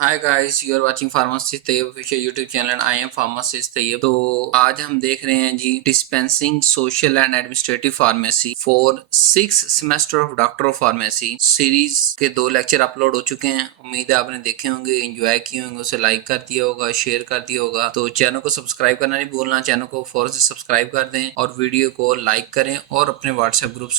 Hi guys, you are watching pharmacist Tayyab official YouTube channel. I am pharmacist Tayyab. तो आज हम देख रहे हैं जी dispensing social and administrative pharmacy for 6 semester of doctor of pharmacy series के 2 लेक्चर अपलोड हो चुके हैं। उम्मीद है आपने देखे होंगे, एंजॉय किए होंगे, उसे लाइक कर दिया होगा, शेयर कर दिया होगा। तो चैनल को सब्सक्राइब करना नहीं भूलना, चैनल को फौरन से सब्सक्राइब कर दें और वीडियो को लाइक करें और अपने व्हाट्सएप ग्रुप्स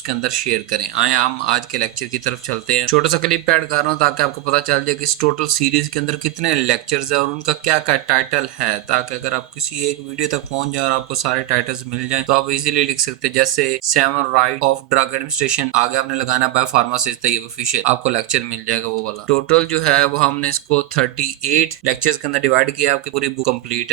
के अंदर शेयर करें। आए हम आज के लेक्चर की तरफ चलते हैं। छोटा सा क्लिप ऐड कर रहा हूँ ताकि आपको पता चल जाए कि इस टोटल सीरीज के अंदर कितने लेक्चर्स है और उनका क्या क्या टाइटल है, ताकि अगर आप किसी एक वीडियो तक पहुंच जाए और आपको सारे टाइटल्स मिल जाएं तो आप इजीली लिख सकते हैं। जैसे 7 राइट ऑफ ड्रग एडमिनिस्ट्रेशन, आगे आपने लगाना बाय फार्मासिस्ट तैयब ऑफिशियल, आपको लेक्चर मिल जाएगा वो वाला। टोटल जो है वो हमने इसको 38 लेक्चर्स के अंदर डिवाइड किया। आपकी पूरी बुक कंप्लीट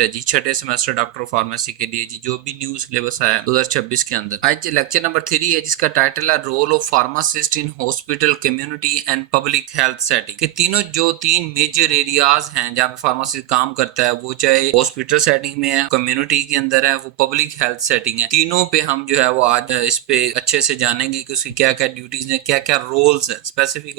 है जी छठे सेमेस्टर डॉक्टर ऑफ फार्मेसी के लिए जी, जो भी न्यू सिलेबस आया 2026 के अंदर। आज लेक्चर नंबर 3 है जिसका टाइटल है role of pharmacist in hospital, community and public health setting. के तीनों जो 3 मेजर एरियाज हैं जहाँ पे फार्मासिस्ट काम करता है, वो चाहे हॉस्पिटल सेटिंग में है, कम्युनिटी के अंदर है, वो पब्लिक हेल्थ सेटिंग है, तीनों पे हम जो है वो आज इस पे अच्छे से जानेंगे कि उसकी क्या क्या ड्यूटीज है, क्या क्या रोल्स है। स्पेसिफिक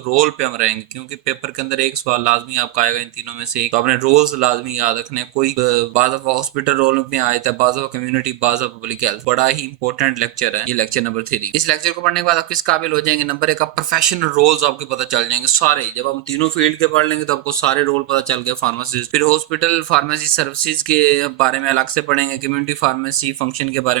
रोल पे हम रहेंगे क्योंकि पेपर के अंदर एक सवाल लाजमी आपका आएगा इन तीनों में से। तो अपने रोल्स लाजमी याद रखने। कोई बाज ऑफ हॉस्पिटल रोल में आया था, बाज ऑफ कम्युनिटी, बाज ऑफ पब्लिक हेल्थ। बड़ा ही इंपॉर्टेंट लेक्चर है ये लेक्चर नंबर 3। इस लेक्चर को पढ़ने के बाद आप किस काबिल हो जाएंगे? नंबर 1, आप प्रोफेशनल रोल्स आपके पता चल जाएंगे सारे। जब हम तीनों फील्ड के पढ़ लेंगे तो आपको सारे रोल पता चल गए फार्मासिस्ट। फिर हॉस्पिटल फार्मेसी सर्विसेज के बारे में अलग से पढ़ेंगे, कम्युनिटी फार्मेसी फंक्शन के बारे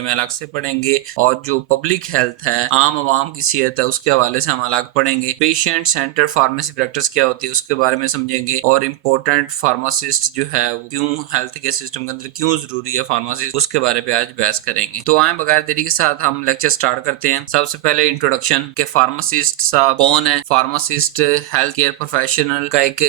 में अलग से पढ़ेंगे, और जो पब्लिक हेल्थ है, आम आवाम की सेहत है, उसके हवाले से हम अलग पढ़ेंगे। पेशेंट सेंटर फार्मेसी प्रैक्टिस क्या होती है उसके बारे में समझेंगे, और इम्पोर्टेंट फार्मासिस्ट जो है क्यों हेल्थ केयर सिस्टम के अंदर क्यों जरूरी है फार्मासिस्ट, उसके बारे में आज बहस करेंगे। तो आए बगैर देरी के साथ हम लेक्चर स्टार्ट करते हैं। सबसे पहले इंट्रोडक्शन के फार्मासिस्ट साहब कौन है। फार्मासिस्ट हेल्थ केयर प्रोफेशनल का एक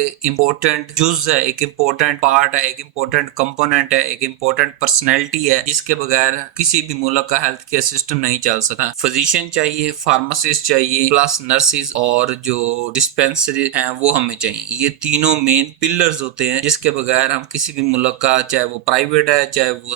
इम्पोर्टेंट जुज है, एक इम्पोर्टेंट पार्ट है, एक इम्पोर्टेंट कंपोनेंट है, एक इम्पोर्टेंट पर्सनैलिटी है जिसके बगैर किसी भी मुल्क का हेल्थ केयर सिस्टम नहीं चल सकता। फिजिशियन चाहिए, फार्मासिस्ट चाहिए, प्लस नर्सिस और जो डिस्पेंसरी हैं वो हमें चाहिए। ये तीनों मेन पिलर्स होते हैं जिसके बगैर हम किसी भी मुल्क का, चाहे वो प्राइवेट है चाहे वो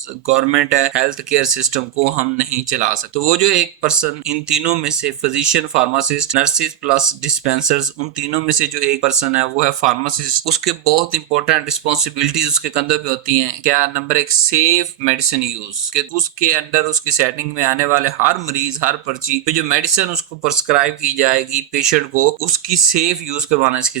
गवर्नमेंट है, हेल्थ केयर सिस्टम को हम नहीं चला सकते। तो वो जो एक पर्सन इन तीनों में से physician, pharmacist, nurses plus dispensers, उन तीनों में से जो एक पर्सन है वो है फार्मासिस्ट। उसके बहुत इंपॉर्टेंट रिस्पॉन्सिबिलिटीज उसके कंधों पे होती हैं। क्या? नंबर 1, सेफ मेडिसिन यूज के उसके अंडर उसकी सेटिंग में आने वाले हर मरीज, हर पर्ची पे जो मेडिसिन उसको प्रिस्क्राइब की जाएगी पेशेंट को, उसकी सेफ यूज करवाना इसकी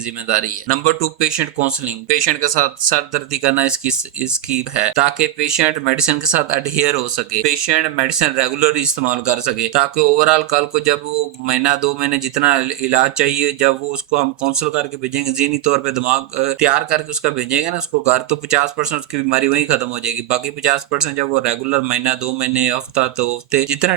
जिम्मेदारी है। नंबर 2, पेशेंट काउंसलिंग, पेशेंट के साथ सरदर्दी करना इसकी है, ताकि पेशेंट मेडिसिन के साथ अडहियर हो सके, पेशेंट मेडिसिन रेगुलर इस्तेमाल कर सके, ताकि ओवरऑल कल को जब वो महीना 2 महीने जितना इलाज चाहिए, जब वो उसको हम काउंसिल करके भेजेंगे, ज़हनी तौर पे दिमाग तैयार करके उसका भेजेंगे ना उसको घर, तो 50% उसकी बीमारी वहीं खत्म हो जाएगी। बाकी 50% जब वो रेगुलर महीना 2 महीने, हफ्ता 2 हफ्ते, जितना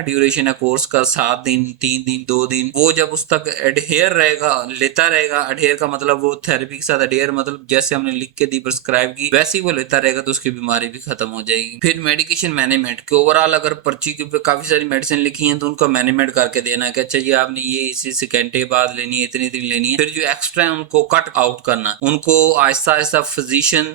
ड्यूरेशन है कोर्स का, 7 दिन, 3 दिन, 2 दिन, वो जब उस तक एडहेयर रहेगा, लेता रहेगा। एडहेयर का मतलब वो थेरेपी के साथ एडहेयर मतलब जैसे हमने लिख के दी, प्रिस्क्राइब की, वैसे ही वो लेता रहेगा तो उसकी बीमारी भी खत्म हो जाएगी। फिर मेडिकेशन मैनेजमेंट के ओवरऑल अगर पर्ची के ऊपर काफी सारी मेडिसिन लिखी है तो उनका मैनेजमेंट करके देना है कि अच्छा जी आपने ये इसी घंटे बाद लेनी है, इतनी दिन लेनी है। फिर जो एक्स्ट्रा है उनको कट आउट करना, उनको आहिस्ता आहिस्ता फिजिशियन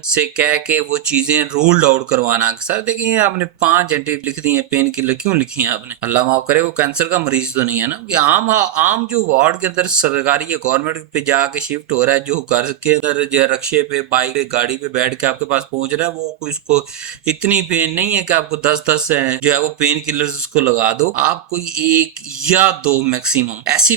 से कह के वो चीजें रूल्ड आउट करवाना। सर देखिए आपने 5 एंटी लिख दी है, पेन किलर क्यों लिखी है आपने? अल्लाह माफ करे वो कैंसर का मरीज तो नहीं है ना। ये आम जो वार्ड के अंदर सरकारी या गवर्नमेंट पे जाके शिफ्ट हो रहा है, जो घर के अंदर जो रक्शे पे, बाइक पे, गाड़ी पे बैठ के आपके पास पहुंच रहा है, वो कोई उसको इतनी पेन नहीं है कि आपको 10-10 जो है वो पेन किलर्स उसको लगा दो। आप कोई 1 या 2 मैक्सिमम ऐसी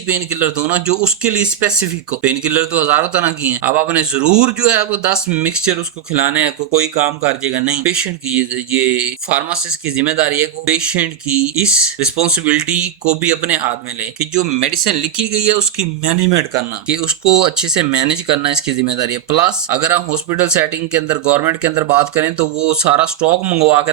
पेन किलर दो ना जो उसके लिए स्पेसिफिक हो। पेन किलर तो हजारों तरह की हैं, अब आपने जरूर जो है वो 10 मिक्सचर उसको खिलाने हैं, कोई काम कर जाएगा नहीं। पेशेंट की ये फार्मासिस्ट की जिम्मेदारी है कि पेशेंट की इस रिस्पॉन्सिबिलिटी को भी अपने हाथ में ले कि जो मेडिसिन लिखी गई है उसकी मैनेजमेंट करना, कि उसको अच्छे से मैनेज करना इसकी जिम्मेदारी है। प्लस अगर हम हॉस्पिटल सेटिंग के अंदर, गवर्नमेंट के अंदर बात करें तो वो सारा स्टॉक मंगवा के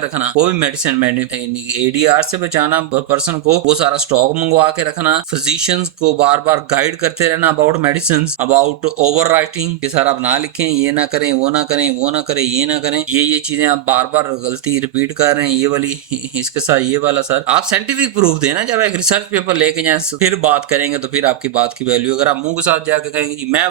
रखना, वो भी मेडिसिन एडीआर से बचाना पर्सन को, वो सारा स्टॉक मंगवा के रखना। फिजिशियंस को बार बार गाइड करते रहना about medicine, about over writing कि सर आप ना लिखें, ये ना करें, वो ना करें, वो ना करें, ये ना करें, ये चीजें आप बार बार गलती रिपीट कर रहे हैं, ये वाली इसके साथ ये वाला। सर आप साइंटिफिक प्रूफ देना। जब एक रिसर्च पेपर लेके जाए फिर बात करेंगे तो फिर आपकी बात की वैल्यू। अगर आप मुंह के साथ जाके कहेंगे जी मैं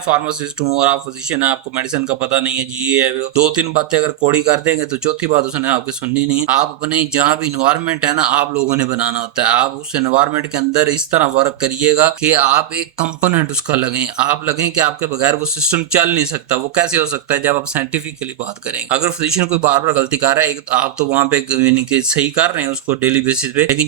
फार्मासिस्ट हूँ और आप फिजिशियन है, आपको मेडिसिन का पता नहीं है जी, ये है वो, 2-3 बातें अगर कोड़ी कर देंगे तो चौथी बात उसने आपके सुननी नहीं है। आप अपने जहाँ भी इन्वायरमेंट है ना, आप लोगों ने बनाना होता है। आप उस एनवायरमेंट के अंदर इस तरह वर्क करिएगा कि आप एक कंपोनेंट उसका लगें, आप लगें कि आपके बगैर वो सिस्टम चल नहीं सकता। वो कैसे हो सकता है? जब आप साइंटिफिकली बात करेंगे। अगर फिजिशियन कोई बार बार गलती कर रहा है, तो आप तो वहां पे यानी कि सही कर रहे हैं उसको डेली बेसिस पे, लेकिन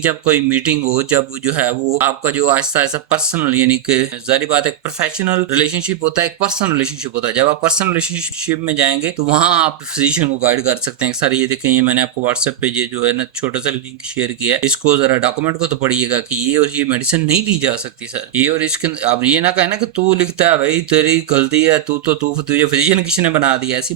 जब कोई मीटिंग हो, जब जो है वो आपका जो आहिस्ता आहिस्ता पर्सनल, यानी कि जारी बात है, प्रोफेशनल रिलेशनशिप होता है, एक पर्सनल रिलेशनशिप होता है। जब आप पर्सनल रिलेशनशिप में जाएंगे तो वहां आप फिजिशियन को गाइड कर सकते हैं। सर ये देखें, ये मैंने आपको व्हाट्सएप पे ये जो है ना छोटा सा लिंक शेयर किया है, इसको जरा डॉक्यूमेंट को तो पढ़िएगा कि ये और ये मेडिसिन नहीं दी जा सकती सर, ये और इसके। अब ये ना कहना कि तू लिखता है भाई तेरी गलती है, तू तुझे फिजिशियन किसने बना दिया, ऐसी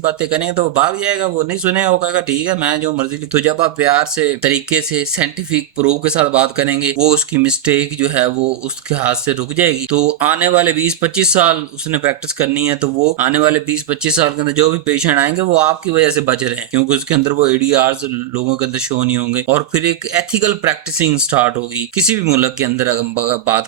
बातें करेंगे तो वो भाग जाएगा, वो नहीं सुनेगा, वो कहेगा ठीक है मैं जो मर्जी लिख। तो जब आप प्यार से तरीके से साइंटिफिक प्रूफ के साथ बात करेंगे, वो उसकी मिस्टेक जो है वो उसके हाथ से रुक जाएगी। तो आने वाले 20-25 साल उसने प्रैक्टिस करनी है, तो वो आने वाले 20-25 साल के अंदर जो भी पेशेंट आएंगे वो आपकी वजह से बच रहे हैं, क्योंकि उसके अंदर वो एडीआरस लोगों के अंदर शो नहीं होंगे। और फिर एक एथिकल प्रैक्टिसिंग स्टार्ट होगी किसी भी मुल्क के अंदर। अगर बात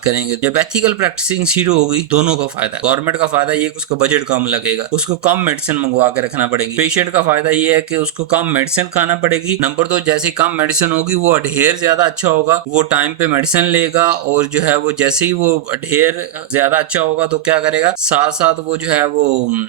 करेंगे, जब एथिकल प्रैक्टिसिंग शुरू होगी, दोनों का फायदा है। गवर्नमेंट का फायदा ये कि उसका बजट कम लगेगा, उसको कम मेडिसिन मंगवा के रखना पड़ेगी। पेशेंट का फायदा ये है कि उसको कम मेडिसिन खाना पड़ेगी। नंबर 2, जैसे कम मेडिसिन होगी वो अडहेयर ज्यादा अच्छा होगा, वो टाइम पे मेडिसिन लेगा, और जो है वो जैसे ही वो अडहेयर ज्यादा अच्छा होगा तो क्या करेगा, साथ साथ वो जो है वो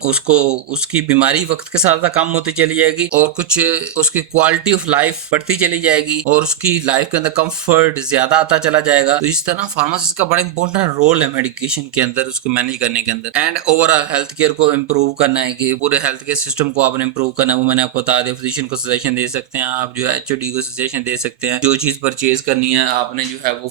उसको उसकी बीमारी वक्त के साथ कम होती चली जाएगी, और कुछ उसकी क्वालिटी ऑफ लाइफ बढ़ती चली जाएगी, और उसकी लाइफ के अंदर कंफर्ट ज्यादा आता चला जाएगा। तो इस तरह फार्मासिस्ट का बड़ा इंपॉर्टेंट रोल है मेडिकेशन के अंदर, उसको मैनेज करने के अंदर। एंड ओवरऑल हेल्थ केयर को इम्प्रूव करना है, कि पूरे हेल्थ केयर सिस्टम को आपने इम्प्रूव करना है, वो मैंने आपको बता दिया। फिजिशियन को सजेशन दे सकते हैं आप, जो है एचओडी को सजेशन दे सकते हैं, जो चीज परचेज करनी है आपने जो है वो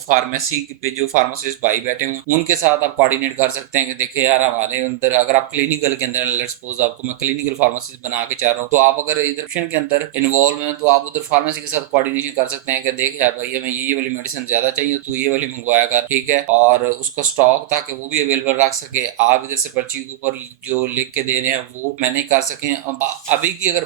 फार्मेसी पे जो फार्मासिस्ट भाई बैठे हुए उनके साथ आप कोऑर्डिनेट कर सकते हैं कि देखिए यार हमारे अंदर, अगर आप क्लिनिकल के अंदर, लेट्स सपोज आपको मैं क्लिनिकल फार्मासिस्ट बना के चाह रहा हूँ, तो आप अगर इधर के अंदर इन्वॉल्व हैं तो आप उधर फार्मेसी के साथ कोऑर्डिनेशन कर सकते हैं कि देख यार भाई हमें ये वाली मेडिसिन ज्यादा चाहिए, तो ये वाली मंगवाया कर, ठीक है, और उसका स्टॉक ताकि वो भी अवेलेबल रख सके। आप इधर से पर्ची के ऊपर जो लिख के दे रहे हैं वो मैनेज कर सकें। अभी की अगर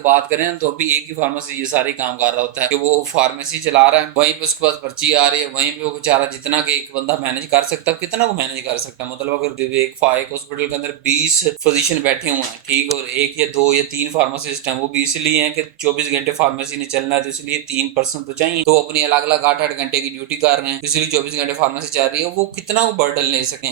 बात करें तो अभी एक ही फार्मेसी ये सारे काम कर रहा होता है कि वो फार्मेसी चला रहा है, वहीं पे उसके पास पर्ची आ रही है, वहीं पे वो बेचारा जितना कि एक बंदा मैनेज कर सकता है, कितना को मैनेज कर सकता है। मतलब अगर एक हॉस्पिटल के अंदर 20 फिजिशियन बैठे हुए हैं, ठीक, और एक या दो या तीन फार्मासिस्ट हैं, वो भी इसलिए हैं कि 24 घंटे फार्मेसी ने चलना है, तो इसलिए 3 पर्सन तो चाहिए, तो अपनी अलग अलग 8-8 घंटे की ड्यूटी कर रहे हैं, इसलिए 24 घंटे फार्मेसी चल रही है, वो कितना वो बर्डन ले सकें।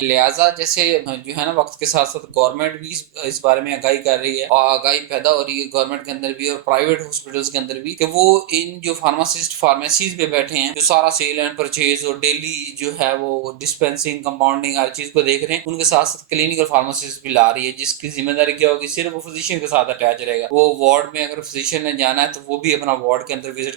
लिहाजा जैसे जो है ना वक्त के साथ साथ गवर्नमेंट भी इस बारे में आगाही कर रही है, और आगाही पैदा हो रही है गवर्नमेंट के अंदर भी और प्राइवेट हॉस्पिटल्स के अंदर भी, कि वो इन जो फार्मासिस्ट फार्मेसीज पे बैठे हैं, जो सारा सेल एंड परचेज और डेली जो है वो डिस्पेंसिंग, कंपाउंडिंग, हर चीज को देख रहे हैं, उनके साथ साथ क्लिनिकल फार्मासिस्ट भी ला रही है, जिसकी जिम्मेदारी क्या होगी, सिर्फ वो फिजिशियन के साथ अटैच रहेगा। वो वार्ड में अगर फिजिशियन ने जाना है तो वो भी अपना वार्ड के अंदर विजिट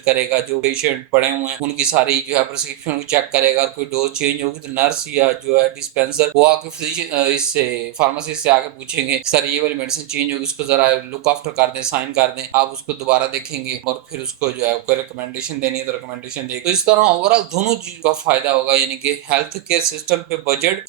करेगा, जो पेशेंट पड़े हुए हैं उनकी सारी जो है प्रिस्क्रिप्शन चेक करेगा, कोई डोज चेंज होगी तो नर्स या जो है डिस्पेंसर वो आके फिजिशियन इससे फार्मासिस्ट से आके पूछेंगे सर ये वाली मेडिसिन चेंज होगी, उसको जरा लुक आफ्टर कर दें, साइन कर दें, आप उसको दोबारा देखेंगे और फिर उसको जो है कोई रिकमेंडेशन देनी है तो रिकमेंडेशन देंगे। तो इस तरह ओवरऑल दोनों चीज का फायदा होगा, यानी कि हेल्थ केयर सिस्टम पे बजट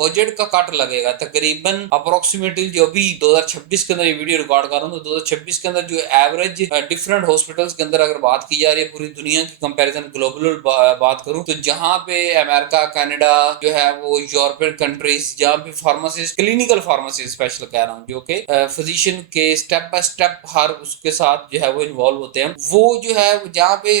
का कट लगेगा तकरीबन अप्रोक्सीमेटली। जो भी 2026 के अंदर ये वीडियो रिकॉर्ड कर रहा हूँ तो 2026 के अंदर जो एवरेज डिफरेंट हॉस्पिटल्स के अंदर अगर बात की जा रही है पूरी दुनिया की कंपैरिजन ग्लोबल बात करूं, तो जहां पे अमेरिका, कनाडा जो है वो यूरोपियन कंट्रीज, जहां पे फार्मासिस्ट, क्लिनिकल फार्मासिस्ट स्पेशल कह रहा हूं, जो कि फिजिशियन के स्टेप बाय स्टेप हर उसके साथ जो है वो इन्वॉल्व होते हैं, वो जो है जहाँ पे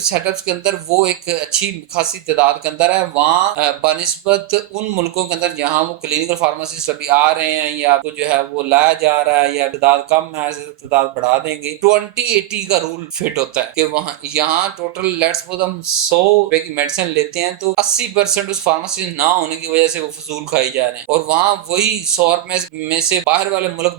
सेटअप्स के अंदर वो एक अच्छी खासी तादाद के अंदर है, वहाँ बनिस्बत उन मुल्कों के अंदर जहाँ वो क्लिनिकल फार्मासिस्ट अभी आ रहे हैं या आपको जो है वो लाया जा रहा है या तादाद कम है, तादाद बढ़ा देंगे। 20-80 का रूल फिट होता है कि वहाँ यहाँ टोटल लेट्स सपोज हम 100 रुपए की मेडिसिन लेते हैं तो 80% उस फार्मेसी ना होने की वजह से वो फजूल खाई जा रहे हैं, और वहाँ वही 100 रुपए में से बाहर वाले मुल्क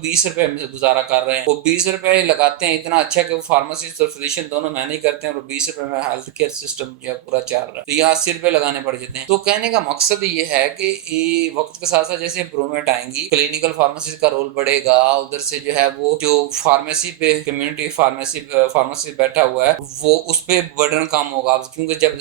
20 रुपए में गुजारा कर रहे हैं। वो 20 रुपए लगाते हैं, इतना अच्छा कि वो फार्मासिस्ट और फिजिशियन दोनों मैनेज करते हैं, और 20 रुपए में हेल्थ केयर सिस्टम जो है पूरा चल रहा है, तो यहाँ 80 रुपए लगाने पड़ जाते हैं। तो कहने का मकसद ये है कि वक्त के साथ साथ जैसे इंप्रूवमेंट आएंगी, क्लिनिकल फार्मेसिस्ट का रोल बढ़ेगा, उधर से जो है वो जो फार्मेसी पे कम्युनिटी फार्मेसी बैठा हुआ है वो उस पे बर्डन कम होगा, क्योंकि जब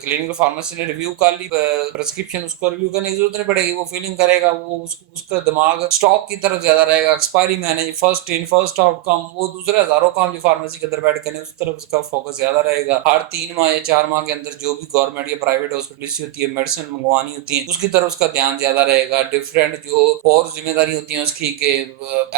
क्लिनिकल फार्मेसी ने रिव्यू कर ली प्रिस्क्रिप्शन, उसको रिव्यू करने की जरूरत नहीं पड़ेगी, वो फीलिंग करेगा, वो उसका दिमाग स्टॉक की तरफ ज्यादा रहेगा, expiry manage, first in first out काम, वो दूसरे हजारों काम जो फार्मेसी के अंदर बैठ कर उस तरफ उसका फोकस ज्यादा रहेगा। हर 3 माह या 4 माह के अंदर जो भी गवर्नमेंट या प्राइवेट हॉस्पिटल होती है मेडिसिन मंगवानी होती है उसकी तरफ उसका ध्यान ज्यादा रहेगा। डिफरेंट जो और जिम्मेदारी होती है उसकी के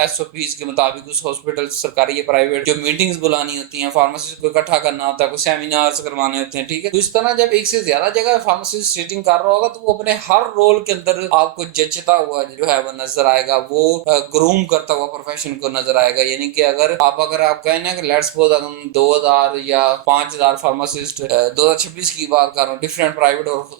SOPs के मुताबिक उस हॉस्पिटल सरकारी या प्राइवेट जो मीटिंग्स बुलानी होती हैं, फार्मेसी फार्मासिस्ट को इकट्ठा करना होता है, कुछ सेमिनार्स करवाने होते हैं, ठीक है। तो इस तरह जब एक से ज्यादा जगह फार्मासिस्ट सीटिंग कर रहा होगा तो वो अपने हर रोल के अंदर आपको जचता हुआ जो है वो नजर आएगा, वो ग्रूम करता हुआ प्रोफेशन को नजर आएगा। यानी कि अगर आप कहें ना कि लेट्स सपोज हम 2000 या 5000 फार्मासिस्ट 2026 की बात कर रहा हूँ, डिफरेंट प्राइवेट और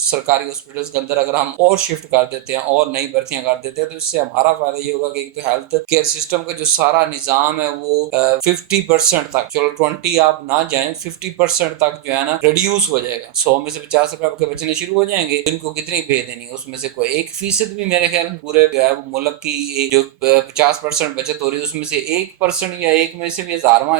सरकारी हॉस्पिटल्स के अंदर अगर हम और शिफ्ट कर देते हैं और नई भर्तियां कर देते हैं, तो इससे हमारा फायदा ये होगा कि एक तो हेल्थ केयर सिस्टम का जो सारा निजाम है वो 50% तक, चलो 20 आप ना जाए, 50% तक जो है ना रिड्यूस हो जाएगा। 100 में से 50 रुपए आपके बचने शुरू हो जाएंगे। इनको कितनी पे देनी है, उसमें से कोई 1% भी मेरे ख्याल पूरे जो है वो मुल्क की जो 50% बचत हो रही है उसमें से 1% या 1 में से भी 1000वां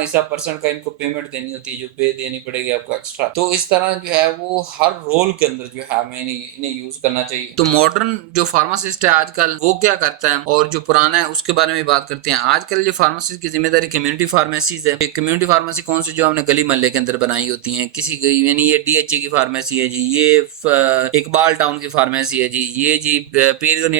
हिस्सा परसेंट का इनको पेमेंट देनी होती है, जो पे देनी पड़ेगी आपको एक्स्ट्रा। तो इस तरह जो है वो हर रोल के अंदर जो है हमें इन्हें यूज करना चाहिए। तो मॉडर्न जो फार्मासिस्ट है आजकल वो क्या करता है और जो पुराना है उसके बारे में बात करते हैं। आजकल जो फार्मासिस्ट की जिम्मेदारी कम्युनिटी फार्मेसीज है। कम्युनिटी फार्मेसी कौन सी, जो हमने गली मोहल्ले के अंदर बनाई होती है, किसी यानी ये DHA की फार्मेसी है जी, ये इकबाल टाउन की फार्मेसी है जी, ये जी पीरगंज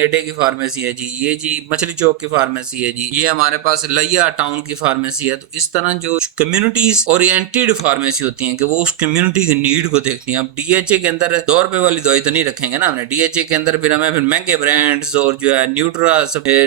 अड्डे की फार्मेसी है जी, ये जी मछली चौक की फार्मेसी है जी, ये हमारे पास लिया टाउन की फार्मेसी है। तो इस तरह जो कम्युनिटीज ओरिएंटेड फार्मेसी होती हैं कि वो उस कम्युनिटी की नीड को देखती हैं। अब DHA के अंदर 2 रुपए वाली दवाई तो नहीं रखेंगे ना हमने, DHA के अंदर फिर हमें महंगे ब्रांड्स और जो है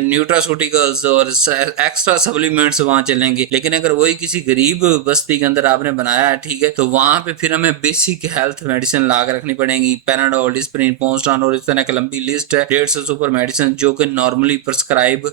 न्यूट्रास्यूटिकल्स और एक्स्ट्रा सप्लीमेंट्स वहां चलेंगे। लेकिन अगर वही किसी गरीब बस्ती के अंदर आपने बनाया है, ठीक है, तो वहां पे फिर हमें बेसिक हेल्थ मेडिसिन ला के रखनी पड़ेगी, पैराडोल, डिस्प्रिन, पोस्टान और इस तरह की लंबी लिस्ट है 150 सुपर मेडिसिन जो कि नॉर्मली प्रिस्क्राइब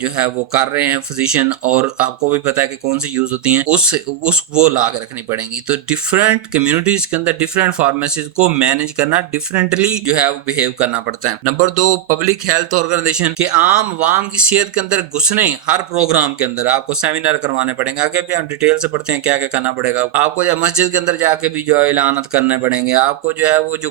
जो है वो कर रहे हैं फिजिशियन, और आपको भी पता है कि कौन सी यूज होती हैं, उस वो ला के रखनी पड़ेंगी। तो डिफरेंट कम्युनिटीज के अंदर डिफरेंट फार्मेसीज को मैनेज करना डिफरेंटली जो है वो बिहेव करना पड़ता है। नंबर 2, पब्लिक हेल्थ ऑर्गेनाइजेशन के आम वाम की सेहत के अंदर घुसने, हर प्रोग्राम के अंदर आपको सेमिनार करवाने पड़ेंगे। आगे भी हम डिटेल से पढ़ते हैं क्या क्या करना पड़ेगा आपको। जो मस्जिद के अंदर जाके भी जो है ऐलानात करने पड़ेंगे आपको। जो है वो जो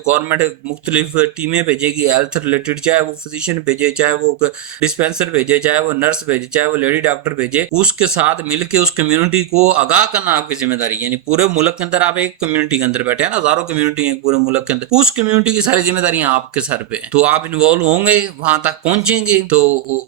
गवर्नमेंट मुख्तलिफ टीमें भेजेगी हेल्थ रिलेटेड, चाहे वो फिजिशियन भेजे, चाहे वो डिस्पेंसर भेजे, चाहे वो नर्स भेजे, चाहे वो लेडी डॉक्टर भेजे, उसके साथ मिलकर उस कम्युनिटी को आगाह करना आपकी जिम्मेदारी है। यानी पूरे मुल्क के अंदर आप एक कम्युनिटी के अंदर बैठे हैं ना, हजारों कम्युनिटी है पूरे मुल्क के अंदर, उस कम्युनिटी की सारी जिम्मेदारियां आपके सर पे है। तो आप इन्वॉल्व होंगे, वहां तक पहुंचेंगे, तो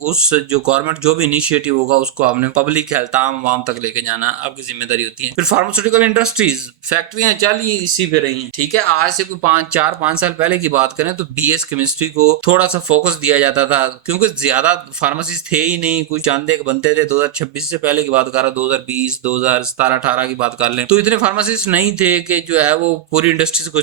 उस जो गवर्नमेंट जो भी इनिशिएटिव होगा उसको आपने पब्लिक हेल्थ आम तक लेके जाना आपकी जिम्मेदारी होती है। फिर फार्मास्यूटिकल इंडस्ट्रीज, फैक्ट्रियां चल ही इसी पे रही हैं, ठीक है। आज से कोई 5 साल पहले की बात करें तो BS केमिस्ट्री को थोड़ा सा फोकस दिया जाता था, क्योंकि ज्यादा फार्मेसिस्ट थे ही नहीं, कुछ चंद एक बनते थे। 2026 से पहले की बात कर रहा, 2020, 2017, 18 की बात कर लें तो इतने फार्मासिस्ट नहीं थे कि जो है वो पूरी इंडस्ट्रीज को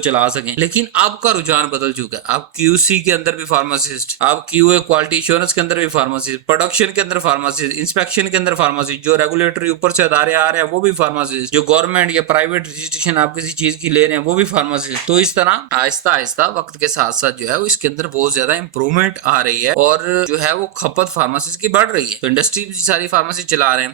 चला सकें। लेकिन अब का रुझान बदल चुका है। अब QC के अंदर भी फार्मासिस्ट, अब QA क्वालिटी एश्योरेंस के अंदर भी फार्मासिस्ट, प्रोडक्शन के अंदर फार्मासिस्ट, इंस्पेक्शन के अंदर फार्मासिस्ट, जो रेगुलेटरी ऊपर से अदारे आ रहे हैं वो भी फार्मासिस्ट, जो गवर्नमेंट या प्राइवेट रजिस्ट्रेशन आप किसी चीज की ले रहे हैं वो भी फार्मासिस्ट। तो इस तरह आहिस्ता आहिस्ता वक्त के साथ साथ जो है वो इसके अंदर बहुत ज्यादा इंप्रूवमेंट आ रही है और जो है वो खपत फार्मासिस्ट की बढ़ रही है। तो इंडस्ट्री सारी फार्मेसी चला रहे हैं।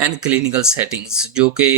एंड क्लिनिकल सेटिंग्स, जो कि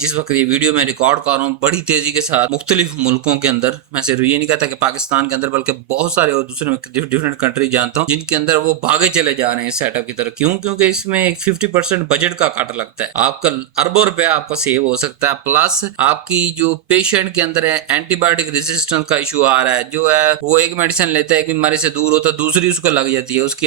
जिस वक्त ये वीडियो में रिकॉर्ड कर रहा हूँ बड़ी तेजी के साथ मुख्तलिफ मुल्कों के अंदर, मैं सिर्फ ये नहीं कहता कि पाकिस्तान के अंदर बल्कि बहुत सारे और दूसरे डिफरेंट कंट्री जानता हूँ जिनके अंदर वो भागे चले जा रहे हैं सेटअप की तरफ। क्यों? क्योंकि इसमें 50% बजट का काट लगता है, आपका अरबों रुपया आपका सेव हो सकता है, प्लस आपकी जो पेशेंट के अंदर है एंटीबायोटिक रेजिस्टेंस का इशू आ रहा है, जो है वो एक मेडिसिन लेता है, एक बीमारी से दूर होता है, दूसरी उसको लग जाती है, उसकी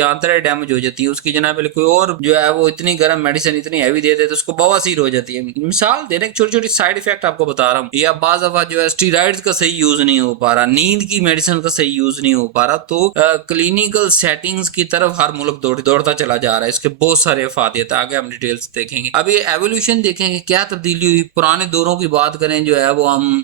आंतड़ियां डैमेज हो जाती है, उसकी जनाब कोई और जो है वो इतनी गर्म मेडिसिन इतनी हैवी दे देते तो उसको बवासीर हो जाती है। मिसाल देने छोटी छोटी साइड इफेक्ट आपको बता रहा हूँ। या बाज़ दफा जो है स्टीरॉइड्स का सही यूज नहीं हो पा रहा, नींद की मेडिसिन का सही यूज नहीं हो पा रहा। तो क्लिनिकल सेटिंग्स की तरफ हर मुल्क दौड़ता चला जा रहा है। इसके बहुत सारे फायदे हैं, आगे हम डिटेल्स देखेंगे। अब ये एवोल्यूशन देखेंगे, क्या तब्दीली हुई। पुराने दौरों की बात करें जो है वो हम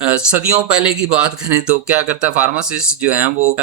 सदियों पहले की बात करें तो क्या करता है फार्मासिस्ट जो है वो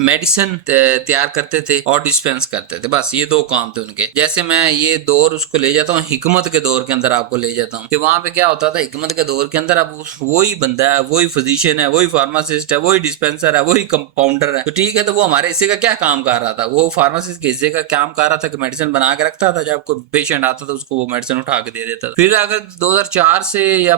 मेडिसिन तैयार करते थे और डिस्पेंस करते थे, बस ये 2 काम थे उनके। जैसे मैं ये दौर उसको ले जाता हूँ हिकमत के दौर के अंदर, आपको ले जाता हूँ कि वहां पे क्या होता था। हिकमत के दौर के अंदर अब वही बंदा है, वही फिजिशियन है, वही फार्मासिस्ट है, वही डिस्पेंसर है, वही कंपाउंडर है। तो ठीक है, तो वो हमारे हिस्से का क्या काम कर रहा था? वो फार्मासिस्ट के हिस्से का काम कर रहा था कि मेडिसिन बना के रखता था, जब कोई पेशेंट आता था उसको वो मेडिसिन उठा के दे देता था। फिर अगर 2004 से या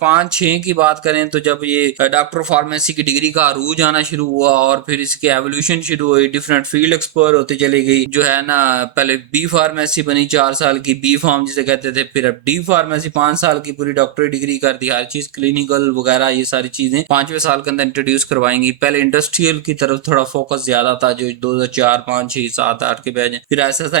5-6 की बात करें तो जब ये डॉक्टर फार्मेसी की डिग्री का अरूज आना शुरू हुआ और फिर इसकी एवोल्यूशन शुरू हुई, डिफरेंट फील्ड एक्सप्लोर होती चली गई। जो है ना, पहले बी फार्मेसी बनी 4 साल की, बी फार्म जिसे कहते थे, फिर अब डी फार्मेसी 5 साल की पूरी डॉक्टरी डिग्री कर दी, हर चीज क्लिनिकल वगैरह ये सारी चीजें 5वें साल के अंदर इंट्रोड्यूस करवाएंगी। पहले इंडस्ट्रियल की तरफ थोड़ा फोकस ज्यादा था, जो 2004, 5, 6, 7, 8 के बैच। फिर ऐसा था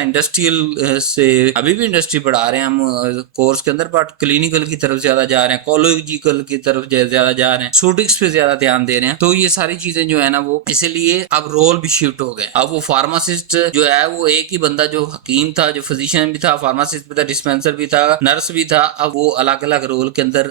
इंडस्ट्रियल से अभी भी इंडस्ट्री पढ़ा रहे हैं हम कोर्स के अंदर, बट क्लिनिकल की तरफ ज्यादा ज्यादा जा रहे हैं, कोलोजिकल की तरफ ज्यादा जा रहे हैं, शूटिंग्स पे ज्यादा ध्यान दे रहे हैं। तो ये सारी चीजें जो है ना वो इसलिए अब रोल भी शिफ्ट हो गए। अब वो फार्मासिस्ट जो है वो एक ही बंदा, जो हकीम था, जो फिजिशियन भी था, फार्मासिस्ट भी था, डिस्पेंसर भी था, नर्स भी था, अब वो अलग अलग रोल के अंदर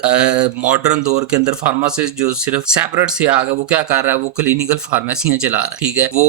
मॉडर्न दौर के अंदर फार्मासिस्ट जो सिर्फ सेपरेट से आ गया, वो क्या कर रहा है, वो क्लिनिकल फार्मेसियां चला रहा है, ठीक है, वो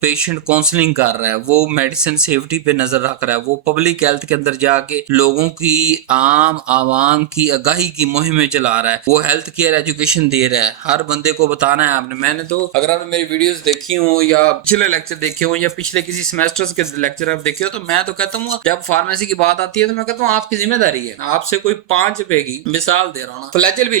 पेशेंट काउंसलिंग कर रहा है, वो मेडिसिन सेफ्टी पे नजर रख रहा है, वो पब्लिक हेल्थ के अंदर जाके लोगों की आम आवाम की आगाही की मुहिमें चला रहा है, वो हेल्थ केयर एजुकेशन दे रहा है, हर बंदे को बताना है आपने। मैंने तो अगर आपने मेरी वीडियोस देखी हो या पिछले लेक्चर देखे हो या पिछले किसी सेमेस्टर्स के लेक्चर आप देखे हो, तो मैं तो कहता हूँ जब फार्मेसी की बात आती है तो मैं कहता हूँ आपकी जिम्मेदारी है, आपसे कोई 5 रुपए की मिसाल दे रहा हूँ, फ्लैजल भी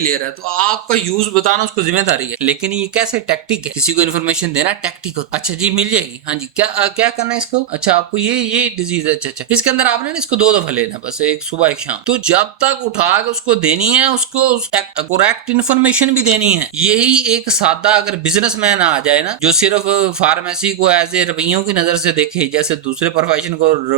ले रहा है तो आपका यूज बताना उसको जिम्मेदारी है। लेकिन ये कैसे टैक्टिक है, किसी को इन्फॉर्मेशन देना टैक्टिक होता है। अच्छा जी मिल जाएगी, हाँ जी, क्या क्या करना है इसको, अच्छा आपको ये डिजीज है, अच्छा इसके अंदर आपने ना इसको 2 दफा लेना, बस एक सुबह एक शाम। तो जब तक उठा के उसको देनी है, उसको करेक्ट इन्फॉर्मेशन भी देनी है। यही एक सादा अगर बिजनेसमैन आ जाए ना, जो सिर्फ फार्मेसी को एज ए रुपयों की नजर से देखे, जैसे दूसरे प्रोफेशन को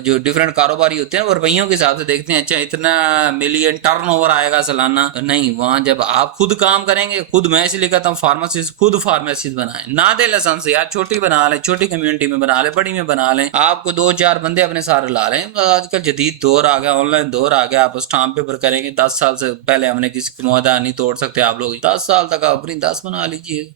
जो डिफरेंट कारोबारी होते हैं वो रुपयों के हिसाब से देखते हैं, अच्छा इतना मिलियन टर्नओवर आएगा सालाना, नहीं, वहां जब आप खुद काम करेंगे, खुद मैं इसलिए कहता हूँ फार्मासिस्ट खुद फार्मेसिस्ट बनाए, ना दे लाइसेंस यार, छोटी बना ले, छोटी कम्युनिटी में बना ले, बड़ी में बना ले, आपको 2-4 बंदे अपने सारे ला रहे हैं। आजकल जदीद दौर आ गया, ऑनलाइन दौर आ गया, आप स्टाम्प पेपर करेंगे, 10 साल से पहले हमने किसी की मुआहदा नहीं तोड़ सकते आप लोग, 10 साल तक आप अपनी 10 बना लीजिए,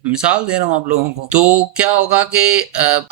मिसाल दे रहा हूँ आप लोगों को। तो क्या होगा कि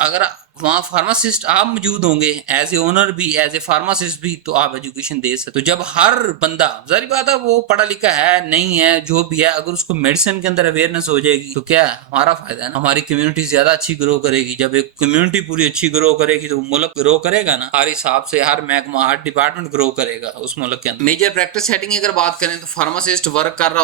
अगर वहाँ फार्मासिस्ट आप मौजूद होंगे एज ए ओनर भी, एज ए फार्मासिस्ट भी, तो आप एजुकेशन दे सकते। तो जब हर बंदा, जारी बात है वो पढ़ा लिखा है नहीं है जो भी है, अगर उसको मेडिसिन के अंदर अवेयरनेस हो जाएगी तो क्या है, हमारा फायदा है ना, हमारी कम्युनिटी ज्यादा अच्छी ग्रो करेगी। जब एक कम्युनिटी पूरी अच्छी ग्रो करेगी तो मुल्क ग्रो करेगा ना, हर हिसाब से हर महकमा, हर डिपार्टमेंट ग्रो करेगा उस मुल्क के अंदर। मेजर प्रैक्टिस सेटिंग अगर बात करें तो फार्मासिस्ट वर्क कर रहा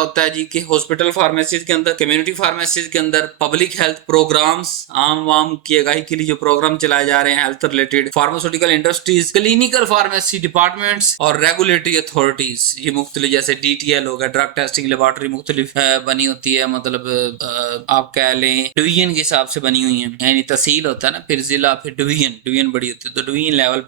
होता है जी कि हॉस्पिटल फार्मेसी के अंदर, कम्युनिटी फार्मेसी के अंदर, पब्लिक हेल्थ प्रोग्राम्स, आम वाम की आगाही के लिए जो प्रोग्राम चलाए जा रहे हैं health related, pharmaceutical industries, clinical pharmacy departments और रेगुलेटरी अथॉरिटीज, ये मुख्तलिफ, जैसे DTL हो गया, ड्रग टेस्टिंग लेबोरेटरी मुख्तलिफ बनी होती है, मतलब आप कह लें डिवीजन के हिसाब से बनी हुई है, यानी तहसील होता है ना, फिर जिला, फिर डिवीजन बड़ी होती है, तो डिवीजन लेवल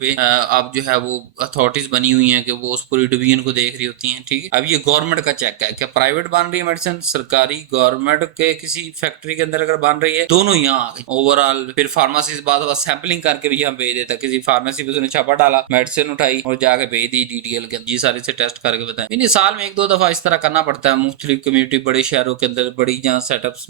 पे आप जो है वो अथॉरिटीज बनी हुई है कि वो उस पूरी डिवीजन को देख रही होती है, ठीक है। अब ये गवर्नमेंट का चेक है, क्या प्राइवेट बन रही है मेडिसिन, सरकारी गवर्नमेंट के किसी फैक्ट्री के अंदर अगर बन रही है, दोनों यहाँ आ गए ओवरऑल। फिर फार्मेसी से बाद सैंपलिंग करके भी यहाँ भेज देता, किसी फार्मेसी पे उसने छापा डाला, मेडिसिन उठाई और जाके भेज दी DTL के, जी सारे से टेस्ट करके बताएं। इन साल में 1-2 दफा इस तरह करना पड़ता है मुख्तलिफ कम्युनिटी, बड़े शहरों के अंदर बड़ी जहाँ सेटअप्स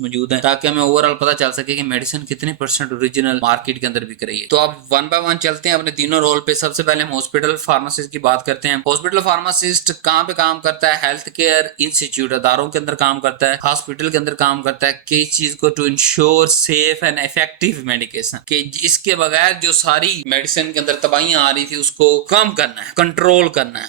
मौजूद हैं, ताकि हमें ओवरऑल पता चल सके कि मेडिसिन कितने % ओरिजिनल मार्केट के अंदर बिक रही है। तो अब 1 बाय 1 चलते हैं अपने तीनों रोल पे। सबसे पहले हम हॉस्पिटल फार्मासिस्ट की बात करते हैं। हॉस्पिटल फार्मासिस्ट कहाँ पे काम करता है, हेल्थ केयर इंस्टीट्यूट अदारों के अंदर काम करता है, हॉस्पिटल के अंदर काम करता है, किस चीज को, to ensure safe and effective medication, कि इसके बगैर जो सारी मेडिसिन के अंदर तबाहियां आ रही थी उसको कम करना है, कंट्रोल करना है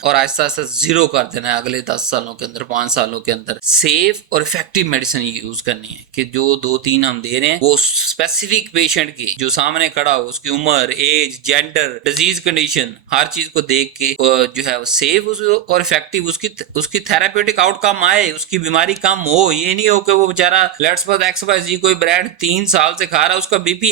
और आहिस्ता आहिस्ता 0 कर देना है अगले 10 सालों के अंदर, 5 सालों के अंदर। सेफ और इफेक्टिव मेडिसिन यूज करनी है कि जो 2-3 हम दे रहे हैं वो स्पेसिफिक पेशेंट की, जो सामने खड़ा हो, उसकी उम्र, एज, जेंडर, डिजीज कंडीशन, हर चीज को देख के जो है सेफ और इफेक्टिव उसकी थेरापेटिक आउटकम आए, उसकी बीमारी कम हो। ये नहीं हो कि वो बेचारा लेट्स सपोज XYZ कोई ब्रांड 3 साल से खा रहा है, उसका BP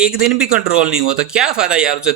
एक दिन भी कंट्रोल नहीं होता, क्या फायदा यार उसे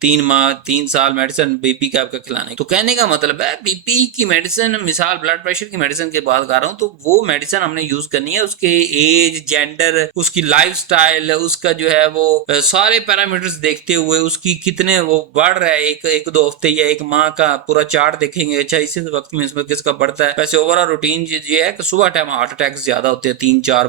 3 माह 3 साल मेडिसिन BP का आपका खिलाने। तो कहने का मतलब है BP की मेडिसिन, मिसाल ब्लड प्रेशर की मेडिसिन की बात कर रहा हूँ, तो वो मेडिसिन हमने यूज करनी है उसके एज, जेंडर, उसकी लाइफस्टाइल, उसका जो है वो सारे पैरामीटर्स देखते हुए, उसकी कितने वो बढ़ रहा है, एक 2 हफ्ते या 1 माह का पूरा चार्ट देखेंगे, अच्छा इसी वक्त में इसमें किसका बढ़ता है। वैसे ओवरऑल रूटीन ये है कि सुबह टाइम हार्ट अटैक ज्यादा होते हैं 3-4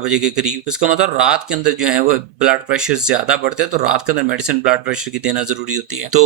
बजे के करीब, इसका मतलब रात के अंदर जो है वो ब्लड प्रेशर ज्यादा बढ़ते हैं, तो रात के अंदर मेडिसिन ब्लड प्रेशर की देना जरूरी होती है। तो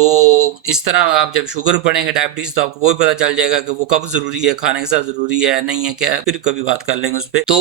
इस तरह आप जब शुगर पढ़ेंगे, डायबिटीज, तो आपको वो भी पता चल जाएगा कि वो कब जरूरी है, खाने के साथ जरूरी है नहीं है, क्या है, फिर कभी बात कर लेंगे उस पर। तो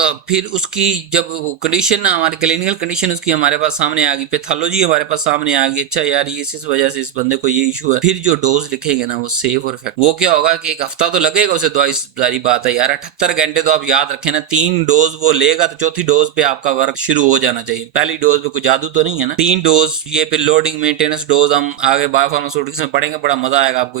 फिर उसकी जब कंडीशन, हमारी क्लिनिकल कंडीशन उसकी हमारे पास सामने आ गई, पैथोलॉजी हमारे पास सामने आ गई, अच्छा यार ये इस वजह से इस बंदे को ये इशू है, फिर जो डोज लिखेंगे ना वो सेफ और इफेक्टिव। वो क्या होगा कि 1 हफ्ता तो लगेगा उसे दवाई, सारी बात है यार, 78 घंटे तो आप याद रखें ना, 3 डोज वो लेगा तो चौथी डोज पे आपका वर्क शुरू हो जाना चाहिए। पहली डोज पे कोई जादू तो नहीं है ना, 3 डोज डोज, ये फिर लोडिंग मेंटेनेंस डोज हम आगे बायोफार्मास्यूटिक्स में पढ़ेंगे, बड़ा मजा आएगा आपको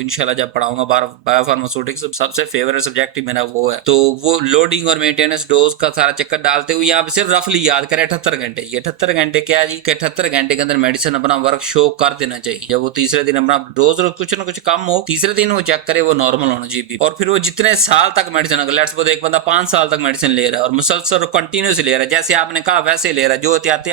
इंशाल्लाह जब पढ़ाऊंगा। बायोफार्मास्यूटिक्स सबसे फेवरेट सब्जेक्ट ही मेरा वो है। तो वो लोडिंग और मेंटेनेंस डोज का सारा चक्कर डालते हुए यहाँ पे सिर्फ रफली याद करें 78 घंटे। ये 78 घंटे क्या है जी, 78 घंटे के अंदर मेडिसिन अपना वर्क शो कर देना चाहिए। जब वो तीसरे दिन अपना रोज रोज कुछ ना कुछ कम हो, तीसरे दिन वो चेक करे वो नॉर्मल होना चाहिए। और फिर वो जितने साल तक मेडिसिन, अगर लेट्स सपोज एक बंदा 5 साल तक मेडिसिन ले रहा है और मुसलसल कंटिन्यूस ले रहा है, जैसे आपने कहा वैसे ले रहा है, जो एहतियातें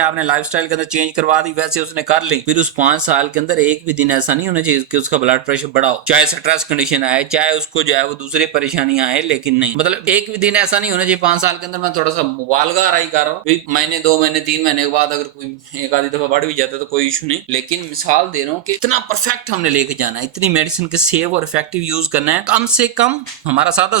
आपने लाइफस्टाइल के अंदर चेंज करवा दी वैसे उसने कर ली, फिर उस 5 साल के अंदर एक भी दिन ऐसा नहीं होना चाहिए कि उसका ब्लड प्रेशर बढ़ा हो, चाहे स्ट्रेस कंडीशन आए, चाहे उसको जो है वो दूसरी परेशानियां आए, लेकिन नहीं, मतलब एक भी दिन ऐसा नहीं होना चाहिए 5 साल के अंदर। मैं थोड़ा सा वालगा राई कर रहा हूँ, महीने 2 महीने 3 महीने के बाद अगर कोई एक आधी दफा बढ़ भी जाता है तो कोई इशू नहीं, लेकिन मिसाल दे रहा हूँ कि इतना परफेक्ट हमने लेके जाना है, इतनी मेडिसिन के सेव और इफेक्टिव यूज करना है। कम से कम हमारा सादा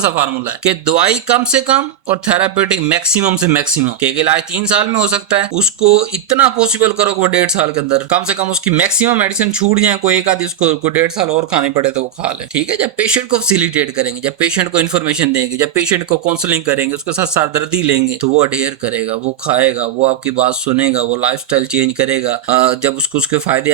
सा फार्मूला है कि दवाई कम से कम और थेरापेटिक मैक्सिमम से मैक्सिमम, कि इलाज 3 साल में हो सकता है, उसको इतना पॉसिबल करो कि वो 1.5 साल के अंदर कम से कम उसकी मैक्सिमम मेडिसिन छूट जाए, कोई एक आधी उसको 1.5 साल और खानी पड़े तो वो खा ले, ठीक है। जब पेशेंट को फैसिलिटेट करेंगे, जब पेशेंट को इन्फॉर्मेशन देंगे, जब पेशेंट को काउंसलिंग करेंगे, उसके साथ सरदर्दी लेंगे, तो वो अडेयर करेगा, वो खाएगा, वो आपकी बात सुनेगा, वो लाइफस्टाइल चेंज करेगा। जब उसको उसके फायदे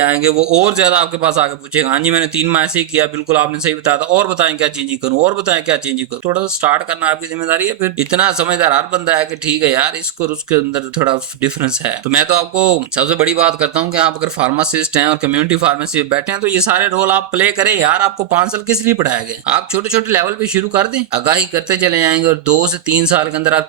आएंगे वो और ज्यादा आपके पास आके पूछेगा, हाँ जी मैंने 3 माह से किया, बिल्कुल आपने सही बताया था, और बताएं क्या चेंज करूं, और बताएं क्या चेंज करूं। थोड़ा सा स्टार्ट करना आपकी जिम्मेदारी है। फिर इतना समझदार हर बंदा है कि ठीक है यार इसको और उसके अंदर थोड़ा डिफरेंस है। तो मैं तो आपको सबसे बड़ी बात करता हूँ कि आप अगर फार्मासिस्ट हैं और कम्युनिटी फार्मेसी में बैठे हैं तो ये सारे रोल आप प्ले करें यार। आपको 5 साल किस लिए पढ़ाया गया? आप छोटे छोटे लेवल पे शुरू कर दें, आगाही करते चले जाएंगे और 2 से 3 साल के अंदर आप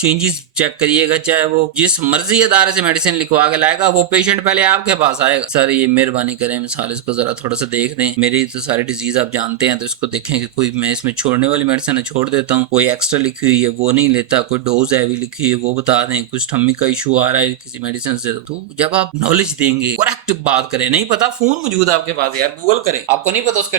चेंजेस चेक करिएगा। चाहे वो जिस मर्जी अदारे से मेडिसिन लिखवा के लाएगा, वो पेशेंट पहले आपके पास आएगा, सर ये मेहरबानी करें मिसाल इसको जरा थोड़ा सा देख दें, मेरी तो सारी डिजीज आप जानते हैं, तो इसको देखें कि कोई मैं इसमें छोड़ने वाली मेडिसिन छोड़ देता हूँ, कोई एक्स्ट्रा लिखी हुई है वो नहीं लेता, कोई डोज हैवी लिखी हुई है वो बता दें, कुछ ठम्मी का इशू आ रहा है किसी मेडिसिन से। तो जब आप नॉलेज देंगे, करेक्ट बात करें, नहीं पता फोन मौजूद है आपके पास यार, गूगल करें। आपको नहीं पता उसका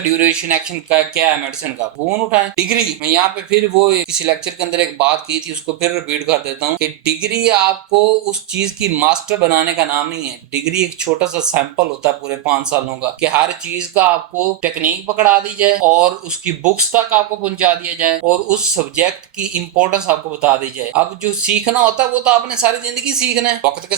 ड्यूरेशन एक्शन का क्या है मेडिसिन का, फोन उठाएं। डिग्री, मैं यहाँ पे फिर वो किसी लेक्चर के अंदर एक बात की थी, उसको फिर रिपीट कर देता हूँ कि डिग्री आपको उस चीज की मास्टर बनाने का नाम नहीं है। डिग्री एक छोटा सा सैंपल होता है पूरे 5 सालों का, कि हर चीज का आपको टेक्निक पकड़ा दी जाए और उसकी बुक्स तक आपको पहुंचा दिया जाए और उस सब्जेक्ट की इंपॉर्टेंस आपको बता दी जाए। अब जो सीखना होता है वो तो आपने सारी जिंदगी सीखना है, वक्त के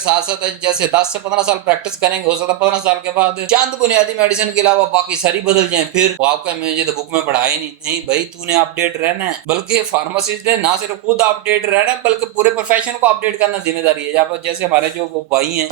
साथ साथ जैसे 10 से 15 साल प्रैक्टिस करेंगे, हो सकता है 15 साल के बाद चंद बुनियादी मेडिसिन के अलावा बाकी सारी बदल जाए। फिर वो आपका मुझे तो बुक में पढ़ा ही नहीं भाई, तूने अपडेट रहना है। बल्कि फार्मासिस्ट ने ना सिर्फ खुद अपडेट रहना है बल्कि पूरे प्रोफेशन को अपडेट करना जिम्मेदारी है। जैसे हमारे जो वो भाई हैं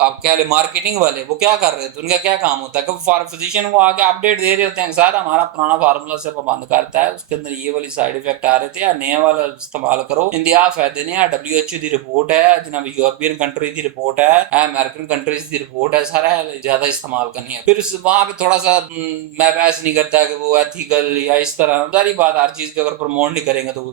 आप क्या मार्केटिंग वाले, वो क्या कर रहे थे, उनका क्या काम होता है कि फिजिशियन को आके अपडेट दे रहे होते हैं, सर हमारा पुराना फार्मूला से बंद करता है, उसके अंदर ये वाली साइड इफेक्ट आ रहे थे, या नया वाला इस्तेमाल करो, इंदिया फायदे ने, WHO की रिपोर्ट है जनाब, यूरोपियन कंट्री की रिपोर्ट है, अमेरिकन कंट्रीज की रिपोर्ट है, सारा ज्यादा इस्तेमाल करनी है। फिर वहां पे थोड़ा सा मैं बहस नहीं करता कि वो एथिकल या इस तरह, सारी बात हर चीज को अगर प्रमोट नहीं करेंगे तो वो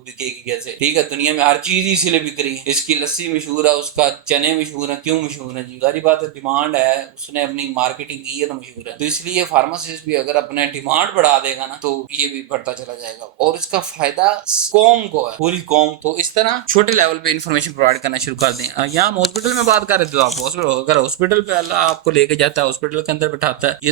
बिकेगी कैसे, ठीक है। दुनिया में हर चीज इसीलिए बिक रही है, इसकी लस्सी मशहूर है, उसका चने मशहूर है, क्यों मशहूर है जी, सारी बात डिमांड है, उसने अपनी मार्केटिंग की है तो मशहूर है। तो इसलिए फार्मासिस्ट भी अगर अपने डिमांड बढ़ा देगा ना तो ये भी बढ़ता चला जाएगा और इसका फायदा कौम को है, पूरी कौम। तो इस तरह छोटे लेवल पे इंफॉर्मेशन प्रोवाइड करना शुरू कर दें। यहाँ हम हॉस्पिटल में बात कर रहे थे, तो आप हॉस्पिटल, अगर हॉस्पिटल पे अल्लाह आपको लेके जाता है, हॉस्पिटल के अंदर बैठाता है, ये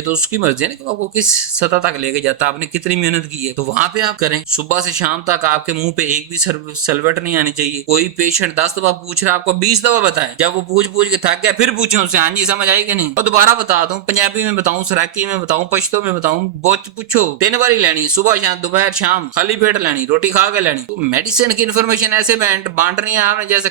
तो उसकी मर्जी है ना कि आपको किस सतह तक लेके जाता है, आपने कितनी मेहनत की है, तो वहां पे आप करें। सुबह से शाम तक आपके मुंह पे एक भी सलवट नहीं आनी चाहिए। कोई पेशेंट 10 दफा पूछ रहा है, आपको 20 दफा बताएं। जब वो पूछ पूछ के थक गया फिर पूछे उससे, हाँ जी समझ आई कि नहीं, और दोबारा बता दूं, पंजाबी में बताऊं, सराकी में बताऊं, पश्तो में बताऊं, पूछो 3 बार ही लेनी, सुबह शाम दोपहर शाम, खाली पेट लेनी, रोटी खा के लेनी। तो मेडिसिन की इन्फॉर्मेशन ऐसे बांट रही है आपने जैसे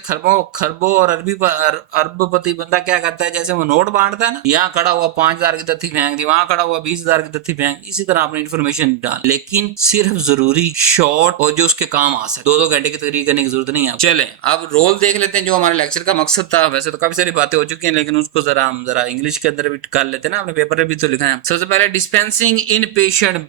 खरबों और अरबपति बंदा क्या करता है, जैसे वो नोट बांटता है ना, यहाँ खड़ा हुआ 5000 की तथ्थी फेंक दी, वहां खड़ा हुआ 20,000 की तथ्थी फेंक, इसी तरह आपने इन्फॉर्मेशन डाल, लेकिन सिर्फ जरूरी शॉर्ट और जो उसके काम आ सके। 2-2 घंटे की तकरीर करने की जरूरत नहीं है। चले अब रोल देख लेते हैं जो हमारे लेक्चर का मकसद था। वैसे तो काफी सारी बातें हो चुकी हैं लेकिन उसको हम जरा इंग्लिश के अंदर भी कर लेते हैं ना, अपने पेपर में भी तो लिखा है। सबसे पहले डिस्पेंसिंग इन पेशेंट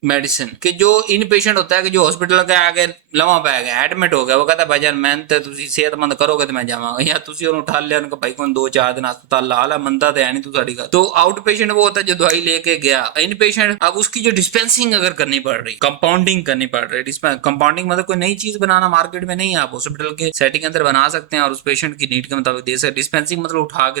मेडिसिन, कि जो इन पेशेंट होता है कि जो हॉस्पिटल के आगे लवा पै गया, एडमिट हो गया, वो कहता भाईजान मेहनत है तुसी सेहतमंद करोगे तो मैं जावांगा, या तुसी उन्हें उठा लिया उनका भाई को 2-4 दिन अस्पताल ला ला, मंदा तो है नहीं तू साड़ी का। तो आउट पेशेंट वो होता है जो दवाई लेके गया। इन पेशेंट अब उसकी जो डिस्पेंसिंग अगर करनी पड़ रही, कंपाउंडिंग करनी पड़ रही, कंपाउंडिंग मतलब कोई नई चीज बनाना मार्केट में नहीं है, आप हॉस्पिटल के सेटिंग के अंदर बना सकते हैं और उस पेशेंट की नीड के मुताबिक दे सकते। डिस्पेंसिंग मतलब उठा के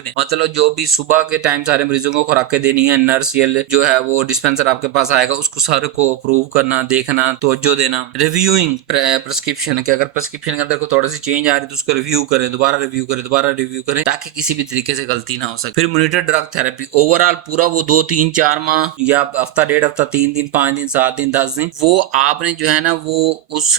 दें, मतलब जो भी सुबह के टाइम सारे मरीजों को खुराकें देनी है, नर्स या जो है वो डिस्पेंसर आपके पास आएगा, उसको सारे को अप्रूव करना, देखना, तवज्जो देना। रिव्यूइंग प्रिस्क्रिप्शन के, अगर प्रिस्क्रिप्शन के अंदर कोई थोड़ी सी चेंज आ रही है तो उसको रिव्यू करें, दोबारा रिव्यू करें ताकि किसी भी तरीके से गलती ना हो सके। फिर monitor limited drug therapy, overall पूरा वो 2 3 4 माह या हफ्ता 1.5 हफ्ता 3 दिन 5 दिन 7 दिन 10 दिन वो आपने जो है ना वो उस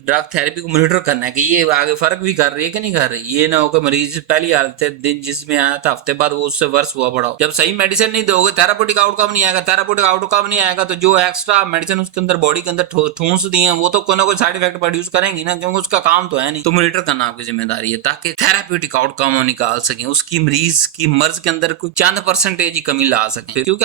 ड्रग थेरेपी को मॉनिटर करना है कि ये आगे फर्क भी कर रही है कि नहीं कर रही। ये ना हो कि मरीज पहली हालत दिन जिसमें आया था हफ्ते बाद वो उससे वर्ष हुआ पड़ा हो। जब सही मेडिसिन नहीं दोगे थेरापेटिक आउटकम नहीं आएगा, थेरापेटिक आउटकम नहीं आएगा तो जो एक्स्ट्रा मेडिसिन उसके अंदर बॉडी के अंदर ठूंस दी है वो तो कोई ना कोई साइड इफेक्ट प्रोड्यूस करेंगी ना, क्योंकि उसका काम तो है नहीं। तो मॉनिटर करना आपकी जिम्मेदारी है ताकि थेरापेटिक आउटकम निकाल सकें, उसकी मरीज की मर्ज के अंदर कुछ चंद परसेंटेज ही कमी ला सकें। क्योंकि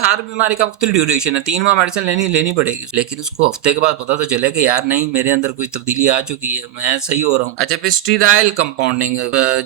हर बीमारी का मुख्तलिफ ड्यूरेशन है, 3 माह मेडिसिन लेनी पड़ेगी, लेकिन उसको हफ्ते के बाद पता तो चले कि यार नहीं मेरे अंदर कुछ तब्दीली आ चुकी है, मैं सही हो रहा हूँ। अच्छा, फिर स्टीराइल कंपाउंडिंग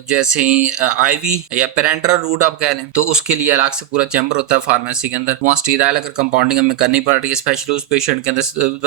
जैसे आईवी या पेरेंटरल रूट आप कह रहे हैं तो उसके लिए अलग से पूरा चैम्बर होता है फार्मेसी के अंदर। वहाँ स्टीराइल अगर कंपाउंडिंग हमें करनी पड़ रही है स्पेशली उस पेशेंट के अंदर,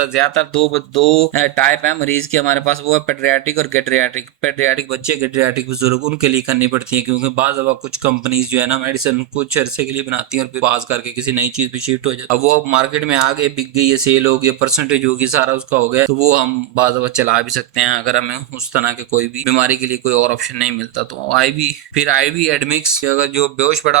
ज्यादातर दो टाइप है मरीज के हमारे पास, वो है पेडियाट्रिक और गेड्रियाट्रिक। पेडियाट्रिक बच्चे, गेड्रियाट्रिक बुजुर्ग, उनके लिए करनी पड़ती है क्योंकि बाज़ दफा कुछ कंपनीज जो है ना मेडिसिन कुछ अरसे के लिए बनाती है और फिर पास करके किसी नई चीज पे शिफ्ट हो जाती है। अब वो मार्केट में आ गए, बिक गई है, सेल हो गई, परसेंटेज होगी, सारा उसका हो गया, तो वो हम बाज़ दफा चला भी सकते हैं अगर हमें उस तरह के कोई भी बीमारी के लिए कोई और ऑप्शन नहीं मिलता। तो आईवी, फिर आईवी एडमिक्स, अगर जो बेहोश पड़ा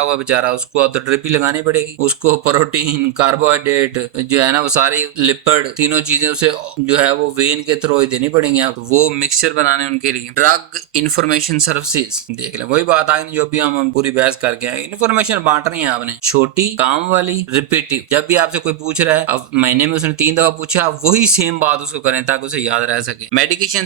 हुआ बेचारा उसको अब तो ड्रिप ही लगानी पड़ेगी, उसको प्रोटीन, कार्बोहाइड्रेट जो है ना वो सारी लिपिड, तीनों चीजें उसे जो है वो वेन के थ्रू ही देनी पड़ेंगी। आप वो मिक्सचर बनाने उनके लिए। ड्रग इंफॉर्मेशन सर्विसेज देख ले, वही बात आई जो भी हम पूरी बहस करके आए, इन्फॉर्मेशन बांट रही है आपने, छोटी, काम वाली, रिपीटिव। जब भी आपसे कोई पूछ रहा है, अब महीने में उसने 3 दफा पूछा, आप वही सेम बात उसको करें ताकि उसे याद रह सके। मेडिकेशन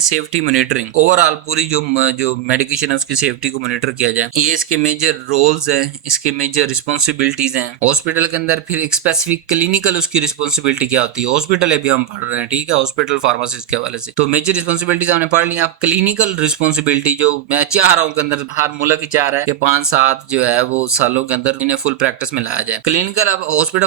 सेफ्टी मॉनिटरिंग, ओवरऑल पूरी जो मेडिकेशन है उसकी सेफ्टी को मॉनिटर किया जाए। ये इसके मेजर रोल्स है, इसके मेजर रिस्पॉन्सिबिलिटीज हैं हॉस्पिटल के अंदर। फिर एक स्पेसिफिक क्लिनिकल उसकी रिस्पॉन्सिबिलिटी क्या होती है, हॉस्पिटल अभी हम पढ़ रहे हैं, ठीक है, हॉस्पिटल फार्मासिस्ट के हवाले से। तो मेजर रिस्पॉन्सिबिलिटीज हमने पढ़ ली। आप क्लिनिकल रिस्पॉन्सिबिलिटी जो मैं चाह रहा हूँ के अंदर हर मुल्क की चाह रहा है कि 5-7 जो है वो सालों के अंदर इन्हें फुल प्रैक्टिस में लाया जाए। क्लिनिकल अब हॉस्पिटल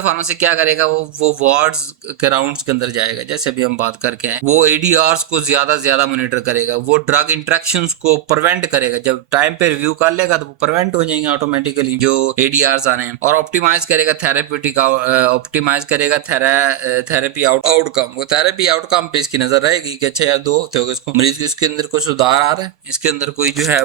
फार्मेसी क्या करेगा, वो वार्ड्स के राउंड्स के अंदर जाएगा, जैसे अभी हम बात करके आए। वो एडीआरस को ज्यादा मॉनिटर करेगा, वो ड्रग इंटरेक्शंस को प्रिवेंट करेगा। जब टाइम पे रिव्यू कर लेगा तो वो प्रिवेंट हो जाएंगे ऑटोमेटिकली जो एडीआरस आने हैं। और ऑप्टिमाइज करेगा थेरेप्यूटिक, ऑप्टिमाइज करेगा थेरेपी आउटकम। वो थेरेपी आउटकम पे इसकी नजर रहेगी कि अच्छा यार 2 हफ्ते हो गए इसको, मरीज को इसके अंदर कोई सुधार आ रहा है, इसके अंदर कोई जो है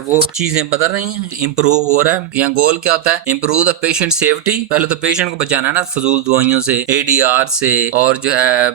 वो चीजें बदल रही हैं, इंप्रूव हो रहा है। यहाँ गोल क्या होता है, इंप्रूव द पेशेंट सेफ्टी। पहले तो पेशेंट को बचाना है ना फजूल दवाइयों से, एडीआर से, और जो है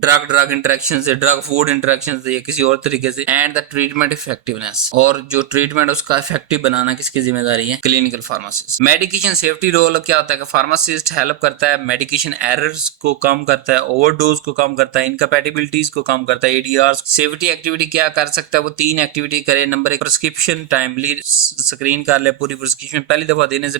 ड्रग इंटरेक्शन से, ड्रग फूड इंटरेक्शन से या किसी और तरीके से। एंड द ट्रीटमेंट इफेक्टिवनेस, और जो ट्रीटमेंट उसका इफेक्टिव बनाना किसकी जिम्मेदारी है, clinical pharmacist. Medication safety role क्या होता है कि फार्मासिस्ट हेल्प करता है मेडिकेशन एरर्स को कम करता है, ओवरडोज को कम करता है, इनकैपेबिलिटीज को कम करता है, एडीआर। सेफ्टी एक्टिविटी क्या कर सकता है, वो 3 एक्टिविटी करे। नंबर 1, प्रिस्क्रिप्शन टाइमली स्क्रीन कर ले, पूरी प्रिस्क्रिप्शन पहली दफा देने से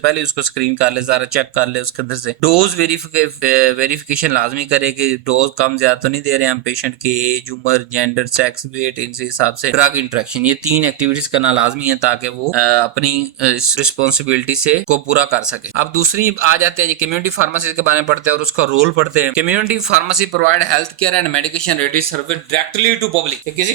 पहले उसको स्क्रीन कर ले, सारा चेक कर ले उसके अंदर से। डोज वेरिफिकेशन लाजमी करे कि डोज कम ज्यादा तो नहीं दे रहे हैं हम पेशेंट के एज, उम्र, जेंडर, सेक्स, वेट, इनसे हिसाब से। ड्रग इंटरेक्शन, ये 3 एक्टिविटीज करना लाजमी है ताकि वो अपनी रिस्पॉन्सिबिलिटी से को पूरा कर सके। अब दूसरी आ जाते हैं कम्युनिटी फार्मेसी के बारे में पढ़ते हैं और उसका रोल पढ़ते हैं। Community pharmacy provide health care and medication ready service directly to public. किसी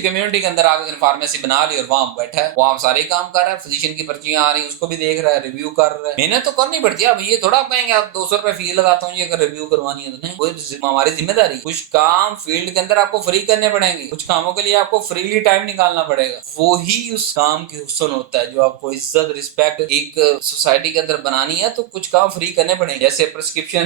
कम्युनिटी के अंदर आगे फार्मेसी बना ली और वहां बैठा है, वहां सारे काम कर रहा है, फिजिशियन की पर्चियां आ रही है उसको भी देख रहा है, रिव्यू कर रहा है। मेहनत तो करनी पड़ती है। अब ये थोड़ा कहेंगे आप 200 रुपए फीस लगाता हूँ ये अगर रिव्यू करवानी है तो नहीं, हमारी जिम्मेदारी। कुछ काम फील्ड के अंदर आपको फ्री करने पड़ेंगे, कुछ कामों के लिए आपको फ्रीली टाइम निकालना पड़ेगा, वो ही उस काम की हुस्न होता है जो आपको इज्जत, रिस्पेक्ट एक सोसाइटी के अंदर बनानी है। तो कुछ काम फ्री करने पड़ेंगे, जैसे प्रिस्क्रिप्शन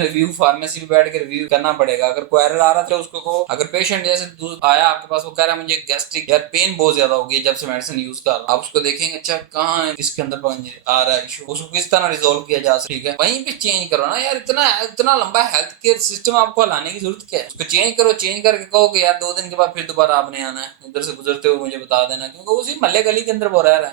रिव्यू, फार्मेसी में बैठ के रिव्यू करना पड़ेगा। अगर कोई एरर आ रहा था उसको को, अगर पेशेंट जैसे आया आपके पास, वो कह रहा है मुझे गैस्ट्रिक यार पेन बहुत ज्यादा हो गई जब से मेडिसिन यूज कर रहा हूं, आप उसको देखेंगे अच्छा कहाँ है, किसके अंदर आ रहा है इशू, उसको किस तरह रिजोल्व किया जा सकता है, ठीक है, वहीं पे चेंज करो ना यार। इतना लंबा हेल्थ केयर सिस्टम आपको लाने की जरूरत क्या है, उसको चेंज करो, चेंज करके कहो कि यार 2 दिन के बाद फिर दोबारा आपने आना है, इधर से गुजरते हुए मुझे बता देना, क्योंकि उसी महल्ले गली के अंदर वो रह रहा है।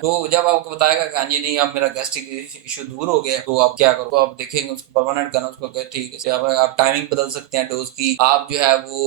तो जब आपको बताएगा कि हाँ जी नहीं अब मेरा गैस्ट्रिक इशू दूर हो गया, तो आप क्या करो, तो आप देखेंगे उसको परमानेंट करना, उसको क्या ठीक है, आप टाइमिंग बदल सकते हैं डोज की, आप जो है वो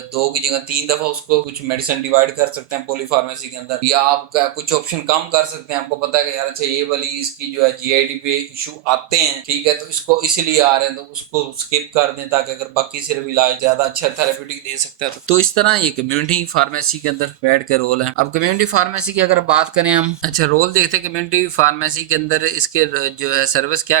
2 की जगह 3 दफा उसको कुछ मेडिसिन डिवाइड कर सकते हैं पॉलीफार्मेसी के अंदर, या आप कुछ ऑप्शन कम कर सकते हैं। आपको पता है कि यार अच्छा ये वाली इसकी जो है जीआईडी पे इशू आते हैं, ठीक है, तो इसको इसलिए आ रहे हैं तो उसको स्किप कर दें ताकि अगर बाकी सिर्फ इलाज ज्यादा अच्छा थेरेप्यूटिक दे सकता है। तो इस तरह ये कम्युनिटी फार्मेसी के अंदर बैठ के रोल है। अब कम्युनिटी फार्मेसी की अगर बात करें हम, अच्छा रोल देखते हैं कम्युनिटी फार्मेसी के अंदर, इसके जो है सर्विस क्या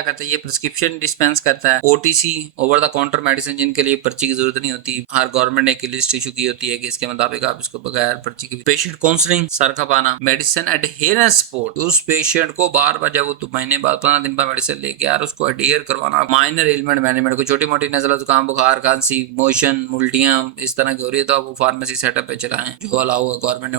करता है, ये प्रिस्क्रिप्शन डिस्पेंस करता है, OTC over the counter medicine जिनके लिए पर्ची की जरूरत नहीं होती, हर गवर्नमेंट ने एक लिस्ट इशू की होती है कि इसके मुताबिक आप इसको बगैर पर्ची के। पेशेंट काउंसलिंग, सर खपाना, मेडिसिन एडहेरेंस सपोर्ट, उस पेशेंट को बार बार जब वो महीने बाद 15 दिन बाद मेडिसिन लेके कि यार उसको एडहियर करवाना। माइनर एलिमेंट मैनेजमेंट, को छोटी मोटी नज़ला जुकाम बुखार खांसी मोशन उल्टियां इस तरह की हो रही है तो आप वो फार्मेसी सेटअप पे चलाएं जो अलाउ है, गवर्नमेंट ने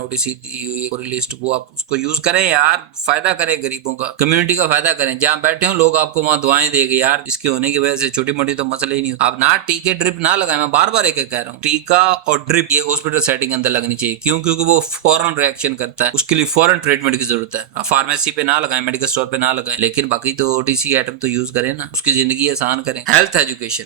ओटीसी दी हुई है पूरी लिस्ट, वो आप उसको यूज करें यार, फायदा करें गरीबों का, कम्युनिटी का फायदा करें। जहाँ बैठे हो लोग आपको वहाँ दुआएं देंगे यार, इसके होने की वजह से छोटी मोटी तो मसले ही नहीं। आप ना टीके ड्रिप ना लगाए, मैं बार बार एक कह रहा हूँ, टीका और ड्रिप ये हॉस्पिटल सेटिंग के अंदर लगनी चाहिए। क्यों? क्योंकि वो फौरन रिएक्शन करता है, उसके लिए फौरन ट्रीटमेंट की जरूरत है। आप फार्मेसी पे ना लगाएं, मेडिकल स्टोर पे ना लगाएं, लेकिन बाकी तो ओटीसी आइटम तो यूज करें ना, उसकी जिंदगी आसान करें। हेल्थ एजुकेशन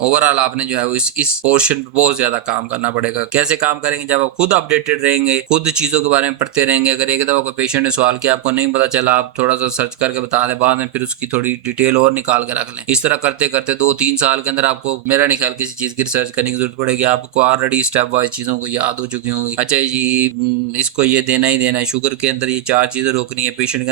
ओवरऑल आपने जो है वो इस पोर्शन पे बहुत ज्यादा काम करना पड़ेगा। कैसे काम करेंगे? जब आप खुद अपडेटेड रहेंगे, खुद चीजों के बारे में पढ़ते रहेंगे। अगर एक दफा कोई पेशेंट ने सवाल किया, आपको नहीं पता चला, आप थोड़ा सा सर्च करके बता दें, बाद में फिर उसकी थोड़ी डिटेल और निकाल के रख लें। इस तरह करते करते 2-3 साल के अंदर आपको, मेरा नहीं ख्याल किसी चीज की रिसर्च करने की जरूरत पड़ेगी। आपको ऑलरेडी स्टेप वाइज चीजों को याद हो चुकी होंगी। अच्छा जी इसको ये देना ही देना है, शुगर के अंदर ये 4 चीजें रोकनी है, पेशेंट के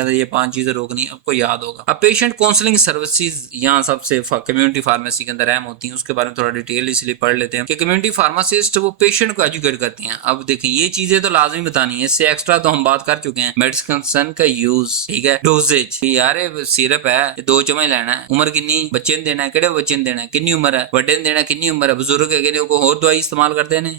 अंदर ये 5 चीजें रोकनी है, आपको याद होगा। अब पेशेंट काउंसलिंग सर्विसेज यहाँ सबसे कम्युनिटी फार्मेसी के अंदर अहम होती है, उसके बारे में थोड़ा डिटेल इसलिए पढ़ लेते हैं कि कम्युनिटी फार्मासिस्ट वो पेशेंट को एजुकेट करती हैं। अब देखिए ये चीजें तो लाजमी बतानी है, इससे एक्स्ट्रा तो हम बात कर चुके हैं। मेडिसिन का यूज, ठीक है, डोजेज, यार सिरप है 2 चम्मच लेना है, उम्र कितनी, बच्चे ने देना है, केड़े बच्चे ने देना है, कितनी उम्र है, बड़े ने देना है, कितनी उम्र है, बुजुर्ग है कि को और दवाई इस्तेमाल करते हैं।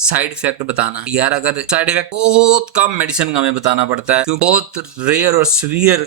साइड इफेक्ट बताना, यार अगर साइड इफेक्ट बहुत कम मेडिसिन का हमें बताना पड़ता है, क्योंकि बहुत रेयर और severe,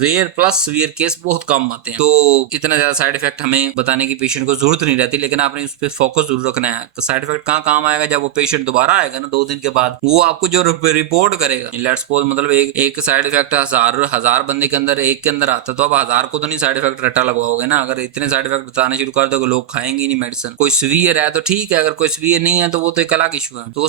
rear plus severe case बहुत कम आते हैं, तो इतना ज्यादा साइड इफेक्ट हमें बताने की पेशेंट को जरूरत नहीं रहती। लेकिन आपने उस पर फोकस जरूर रखना है। साइड इफेक्ट कहाँ काम आएगा? जब वो पेशेंट दोबारा आएगा ना 2 दिन के बाद, वो आपको जो रिपोर्ट करेगा, लेट्स सपोज मतलब एक साइड इफेक्ट हजार बंदे के अंदर एक के अंदर आता, तो अब 1000 को तो नहीं साइड इफेक्ट रट्टा लगवाओगे ना। अगर इतने साइड इफेक्ट बताने शुरू कर दोगे, लोग खाएंगे नहीं मेडिसिन। कोई सीवियर है तो ठीक है, अगर कोई सीवियर नहीं है तो वो तो एक अलग इशू है। तो वो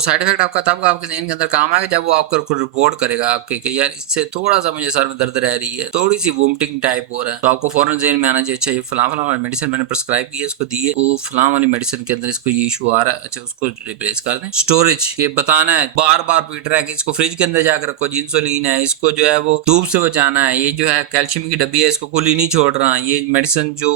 साइड इफेक्ट आपका तब आपके ज़हन के अंदर काम आएगा जब वो आपको रिपोर्ट करेगा आपके कि यार इससे थोड़ा सा मुझे सर में दर्द रह रही है, थोड़ी सी वोमिटिंग टाइप हो रहा है, तो आपको फौरन ज़हन में आना चाहिए, अच्छा ये फलां वाली मेडिसिन मैंने प्रिस्क्राइब की है, इसको दी है, वो फलां वाली मेडिसिन के अंदर इसको ये इशू आ रहा है, अच्छा उसको रिप्लेस कर दें। स्टोरेज ये बताना है, बार बार पीट रहा है कि इसको फ्रिज के अंदर जाकर रखो, इंसुलिन है, इसको जो है वो धूप से बचाना है, ये जो है कैल्शियम की डब्बी है इसको खुली नहीं छोड़ रहा, ये मेडिसिन जो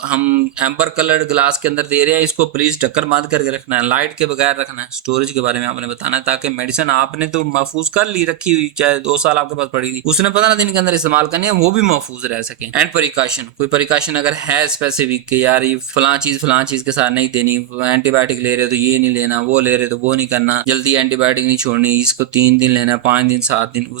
हम एम्बर कलर्ड ग्लास के अंदर दे रहे हैं इसको प्लीज ढक्कन बांध करके रखना है, लाइट के बगैर रखना है। स्टोरेज के बारे में आपने बताना है, ताकि मेडिसिन आपने तो महफूज कर ली, रखी हुई, चाहे 2 साल आपके पास पड़ी थी, उसने 15 दिन के अंदर इस्तेमाल करनी है, वो भी महफूज रह सके। एंड प्रिकॉशन, कोई प्रिकॉशन अगर है स्पेसिफिक कि यार ये फलां चीज के साथ नहीं देनी, एंटीबायोटिक ले रहे हो तो ये नहीं लेना, वो ले रहे तो वो नहीं करना, जल्दी एंटीबायोटिक नहीं छोड़नी, इसको 3 दिन लेना, 5 दिन, 7 दिन, वो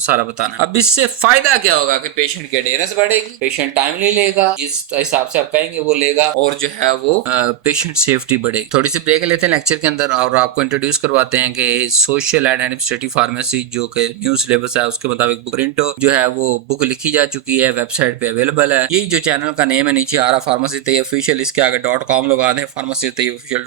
सारा बताना। अब इससे फायदा क्या होगा कि पेशेंट की अडेरेंस बढ़ेगी, पेशेंट टाइमली लेगा, जिस हिसाब से आप कहेंगे वो लेगा, और जो है वो पेशेंट सेफ्टी बढ़ेगी। थोड़ी सी ब्रेक लेते हैं लेक्चर के अंदर और आपको इंट्रोड्यूस करवाते हैं कि सोशल एंड एडमिनिस्ट्रेटिव फार्मेसी जो कि न्यू सिलेबस है उसके मुताबिक प्रिंट जो है वो बुक लिखी जा चुकी है, वेबसाइट पे अवेलेबल है। यही जो चैनल का नेम है नीचे आ रहा फार्मेसी तैयब ऑफिशियल, इसके आगे .com लगा दें, फार्मेसी तैयब ऑफिशियल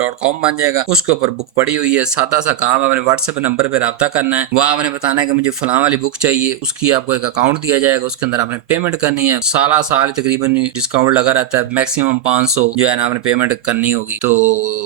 .com बन जाएगा। उसके ऊपर बुक पड़ी हुई है, सादा सा काम है, अपने व्हाट्सएप नंबर पे रब्ता करना है, वहाँ आपने बताना है कि मुझे फलां वाली बुक चाहिए, उसकी आपको एक अकाउंट दिया जाएगा, उसके अंदर आपने पेमेंट करनी है। साल तकरीबन डिस्काउंट लगा रहता है, मैक्सिमम 500 जो है ना आपने पेमेंट करनी होगी। तो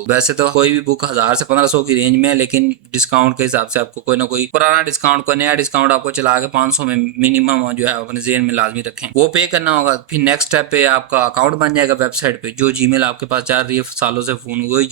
वैसे तो कोई भी बुक 1000 से 1500 की रेंज में है, लेकिन डिस्काउंट के हिसाब से आपको कोई ना कोई पुराना डिस्काउंट, कोई नया डिस्काउंट आपको चला के 500 में मिनिमम जो है अपने जेन में लाजमी रखें, वो पे करना होगा। फिर नेक्स्ट स्टेप पे आपका अकाउंट बन जाएगा वेबसाइट पे, जो जीमेल आपके पास चल रही है सालों से फोन, वही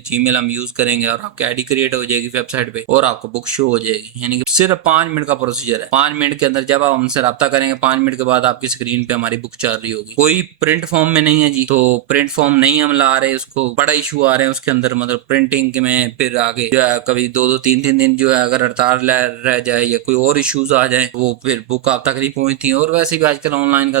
जीमेल हम यूज करेंगे और आपकी आईडी क्रिएट हो जाएगी वेबसाइट पे और आपको बुक शो हो जाएगी। यानी कि सिर्फ 5 मिनट का प्रोसीजर है। 5 मिनट के अंदर जब आप हमसे रब्ता करेंगे, 5 मिनट के बाद आपकी स्क्रीन पे हमारी बुक चल रही होगी। कोई प्रिंट फॉर्म में नहीं है जी, तो प्रिंट फॉर्म नहीं हम ला रहे, उसको बड़ा इशू आ रहे हैं उसके अंदर, मतलब प्रिंटिंग में फिर आगे जो है कभी 2-2 3-3 दिन जो है अगर हड़ताल रह जाए या कोई और इश्यूज आ जाए, वो फिर बुक आप तक नहीं पहुंचती। और वैसे भी आजकल ऑनलाइन का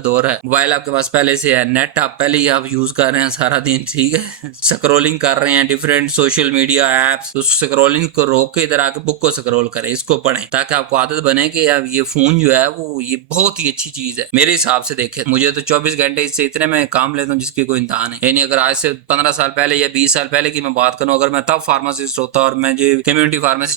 दौर है, मोबाइल आपके पास पहले से है, नेट आप पहले ही आप यूज कर रहे हैं सारा दिन, ठीक है, स्क्रॉलिंग कर रहे हैं डिफरेंट सोशल मीडिया एप्स, उस स्क्रॉलिंग को रोक के इधर आके बुक को स्क्रॉल करें, इसको पढ़ें, ताकि आपको आदत बने कि यार ये फोन जो है वो ये बहुत ही अच्छी चीज है मेरे हिसाब से। देखे मुझे तो 24 घंटे इससे इतने में काम लेता हूँ जिसकी कोई इंतहा नहीं। यानी अगर आज से 15 साल पहले या 20 साल पहले की मैं बात करूँ, अगर मैं तब फार्मासिस्ट होता और मैं जो कम्युनिटी फार्मेसी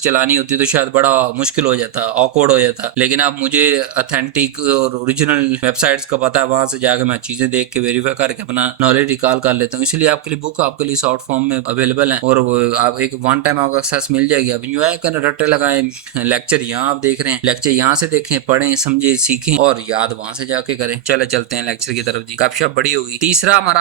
चलानी होती तो शायद बड़ा मुश्किल हो जाता, ऑकवर्ड हो जाता। लेकिन अब मुझे ऑथेंटिक और ओरिजिनल वेबसाइट्स का पता है, वहां से जाकर मैं चीजें देख के वेरीफाई करके अपना नॉलेज रिकॉल कर लेता हूँ। इसलिए आपके लिए बुक आपके लिए शॉर्ट फॉर्म में अवेलेबल है और आप एक वन टाइम आपको एक्सेस मिल जाएगी। अब इंजॉय करें, रट्टे लगाएं, लेक्चर यहाँ आप देख रहे हैं, लेक्चर यहाँ से देखें, पढ़ें, समझे, सीखें और याद वहां से जाके करें। चलते हैं लेक्चर की तरफ जी, गपशप बड़ी होगी। तीसरा हमारा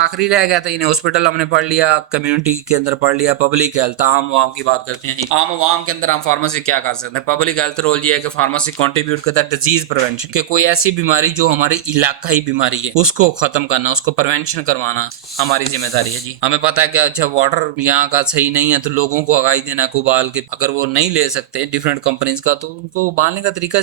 आखिरी रह गया था, इन्हें हॉस्पिटल हमने पढ़ लिया, कम्युनिटी के अंदर पढ़ लिया, पब्लिक हेल्थ, आम आवाम की बात करते हैं। आम आवाम के अंदर हम फार्मेसी क्या कर सकते हैं? पब्लिक हेल्थ रोल ये है कि फार्मेसी कंट्रीब्यूट करता है डिजीज प्रिवेंशन, कि कोई ऐसी बीमारी जो हमारी इलाकाई बीमारी है उसको खत्म करना, उसको प्रिवेंशन करवाना हमारी जिम्मेदारी है जी। हमें पता है कि अच्छा वाटर यहाँ का सही नहीं है तो लोगों को आगाही देना को उबाल के, अगर वो नहीं ले सकते डिफरेंट कंपनीज का तो उनको उबालने का तरीका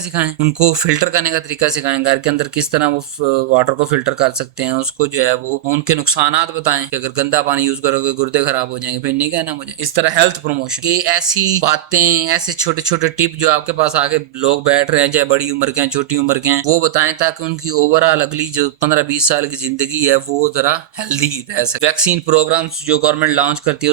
सिखाएं, उनको फिल्टर करने का तरीका सिखाएं, घर के अंदर किस तरह वो वाटर को फिल्टर कर सकते हैं, उसको जो है वो उनके नुकसानात बताएं कि अगर गंदा पानी यूज करोगे गुर्दे खराब हो जाएंगे, फिर नहीं कहना मुझे। इस तरह हेल्थ प्रमोशन की ऐसी बातें, ऐसे छोटे छोटे टिप जो आपके पास आगे लोग बैठ रहे हैं, चाहे बड़ी उम्र के हैं छोटी उम्र के हैं, वो बताएं ताकि उनकी ओवरऑल अगली जो 15-20 साल की जिंदगी है वो जरा हेल्दी रह सके। वैक्सीन प्रोग्राम्स जो गवर्नमेंट लॉन्च करती है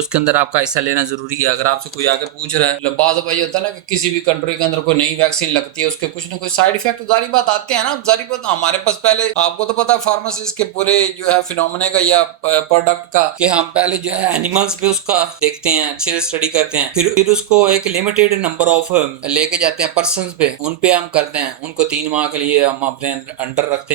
उसके अंदर आपका हिस्सा लेना जरूरी है। अगर आपसे कोई आके पूछ रहा है, बाद भाई होता है ना कि किसी भी कंट्री के अंदर कोई नई वैक्सीन लगती है उसके कुछ ना कुछ साइड इफेक्ट जारी बात आते हैं ना, जारी बात हमारे पास पहले आपको तो पता है फार्मासिस्ट के पूरे जो है फिनोमेना का या प्रोडक्ट का कि हम पहले जो है एनिमल्स पे उसका देखते हैं, अच्छे से स्टडी करते हैं, फिर उसको एक लिमिटेड नंबर ऑफ लेके जाते हैं पर्सन पे, उन पे हम करते हैं, उनको 3 माह के लिए हम अपने अंडर रखते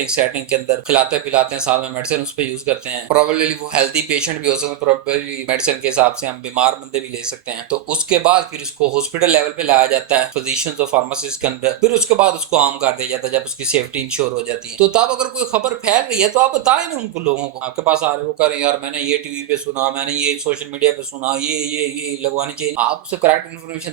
हैं सेटिंग के अंदर, खिलाते पिलाते हैं, साथ में मेडिसिन उस पे यूज करते हैं। प्रोबेबली वो हेल्दी पेशेंट भी हो सकते हैं, प्रोबेबली मेडिसिन के हिसाब से हम बीमार बंदे भी ले सकते हैं। तो उसके बाद फिर उसको हॉस्पिटल लेवल पे लाया जाता है फिजिशियंस और फार्मासिस्ट के अंदर, फिर उसके बाद उसको आम कर दिया जाता है जब उसकी सेफ्टी इंश्योर हो जाती है। तो तब अगर कोई खबर फैल रही है तो आप बताएं ना उनको, लोगों को आपके पास आ रहे हो करें यार मैंने ये टीवी पे सुना, मैंने ये सोशल मीडिया पे सुना, ये लगवानी चाहिए। आप उससे करेक्ट इन्फॉर्मेशन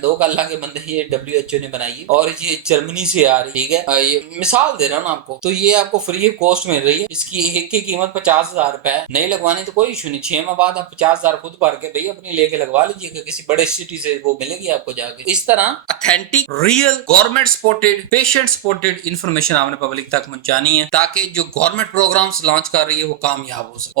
दो, अल्लाह के बंदे ये WHO ने बनाई है और ये जर्मनी से आ रही, ठीक है, ये मिसाल दे रहा हूँ आपको, तो ये आपको फ्री कॉस्ट मिल रही है। इसकी एक की कीमत 50,000 रुपए है। नहीं लगवानी तो कोई इशू नहीं, 6 माह बाद आप 50,000 खुद भर के भैया अपनी लेके लगवा लीजिए, किसी बड़े सिटी से वो मिलेगी आपको जाके। इस तरह authentic, real, government supported, patient supported information आपने पब्लिक तक पहुंचानी है ताकि जो गवर्नमेंट प्रोग्राम्स लॉन्च कर रही है वो कामयाब हो सके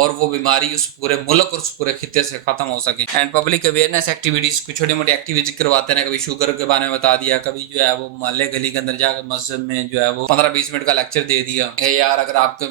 और वो बीमारी उस पूरे मुल्क और उस पूरे खिते से खत्म हो सके। एंड पब्लिक अवेयरनेस एक्टिविटीज, कुछ छोटी मोटी एक्टिविटीज करवाते हैं, कभी शुगर के बारे में बता दिया, कभी जो है वो मोहल्ले गली के अंदर जाकर मस्जिद में जो है वो 15-20 मिनट का लेक्चर दे दिया, यार अगर आपके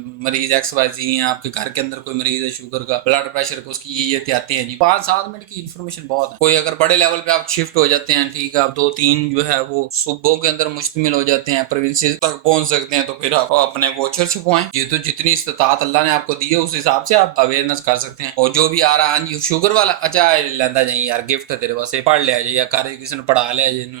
मरीज XYZ हैं, आपके घर के अंदर कोई मरीज है शुगर का, ब्लड प्रेशर को, उसकी ये एहतियातें हैं जी। 5-7 मिनट की इन्फॉर्मेशन बहुत है। कोई अगर बड़े लेवल पे आप शिफ्ट हो जाते हैं, ठीक है, आप 2-3 जो है वो सूबों के अंदर मुश्तमिल हो जाते हैं, प्रोविंसेस तक पहुंच सकते हैं, तो फिर आप अपने वॉचर छुपवाएं, ये तो जितनी इस्तात अल्लाह ने आपको दी है उस हिसाब से आप अवेयरनेस कर सकते हैं। और जो भी आ रहा है शुगर वाला, अच्छा लेंदा जाइए यार, गिफ्ट है तेरे पास, पढ़ लिया जाए या कार्य किसी ने पढ़ा लिया जाए,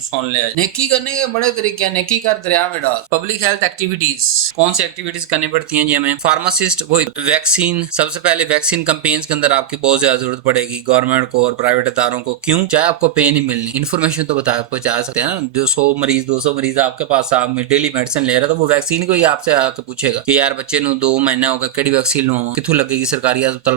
सुन लिया जाए। नेकी करने के बड़े तरीके हैं, नेकी कर दरिया में डाल। पब्लिक हेल्थ एक्टिविटीज, कौन सी एक्टिविटीज करनी पड़ती हैं जी हमें? फार्मासिस्ट, वही वैक्सीन, सबसे पहले वैक्सीन कैंपेन्स के अंदर आपकी बहुत ज्यादा जरूरत पड़ेगी गवर्नमेंट को और प्राइवेट इदारों को। क्यों? चाहे आपको पे नहीं मिलनी, इन्फॉर्मेशन तो बता पहुंचा सकते हैं ना। जो 100 मरीज 200 मरीज आपके पास डेली मेडिसिन ले रहा है तो वो वैक्सीन को ही आपसे आके पूछेगा कि यार बच्चे नु 2 महीने हो गए, केड़ी वैक्सीन लो, किथों लगेगी, सरकारी अस्पताल,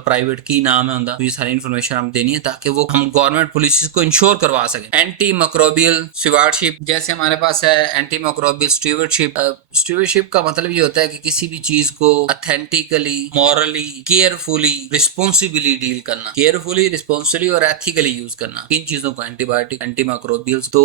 प्राइवेट, की नाम है उनका। तो ये सारी इन्फॉर्मेशन हम देनी है ताकि वो हम गवर्नमेंट पॉलिसीज को इंश्योर करवा सके। एंटी माइक्रोबियल स्टीवर्डशिप, जैसे हमारे पास है एंटी माइक्रोबियल स्टीवर्डशिप। स्टीवर्डशिप का मतलब ये होता है कि किसी भी चीज को authentically, morally, carefully, responsibly deal करना, केयरफुली, रिस्पॉन्सिबली और एथिकली यूज करना इन चीजों को, एंटीबायोटिक, एंटी माइक्रोबियल्स। तो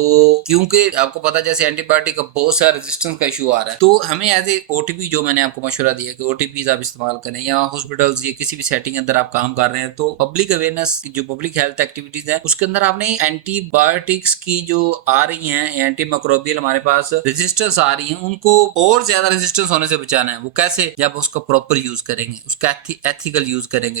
क्योंकि आपको पता है जैसे एंटीबायोटिक का बहुत सारा रेजिस्टेंस का इशू आ रहा है, तो हमें एज ए OTP जो मैंने आपको मशवरा दिया कि OTPs आप इस्तेमाल करें, या हॉस्पिटल्स या किसी भी सेटिंग के अंदर आप काम कर रहे हैं तो पब्लिक अवेयरनेस जो पब्लिक हेल्थ एक्टिविटीज है उसके अंदर आपने एंटीबायोटिक्स की जो आ रही हैं, एंटी माइक्रोबियल हमारे पास रेजिस्टेंस आ रही हैं, उनको और ज्यादा रेजिस्टेंस होने से बचाना है। वो कैसे? जब उसका प्रॉपर यूज करेंगे, उसका एथिकल यूज करेंगे,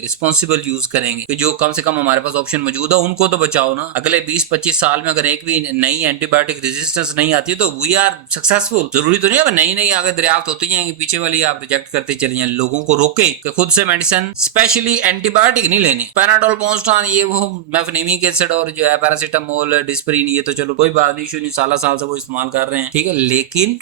रिस्पॉन्सिबल यूज करेंगे, कि जो कम से कम हमारे पास ऑप्शन मौजूद है उनको तो बचाओ ना। अगले 20-25 साल में अगर एक भी नई एंटीबायोटिक रेजिस्टेंस नहीं आती तो वी आर सक्सेसफुल। जरूरी तो नहीं है नई आगे दरियाफ्त होती जाएंगी, पीछे वाली आप रिजेक्ट करते चले जाए। लोगों को रोके कि खुद से मेडिसिन, स्पेशली एंटीबायोटिक नहीं लेनी। पैराडोल, बोस्टन, ये वो मेफनिमिक एसिड और जो है पैरासीटामोल, डिस्प्रिन, ये तो चलो कोई बात नहीं, इशू नहीं, साल से वो इस्तेमाल कर रहे हैं, ठीक है। लेकिन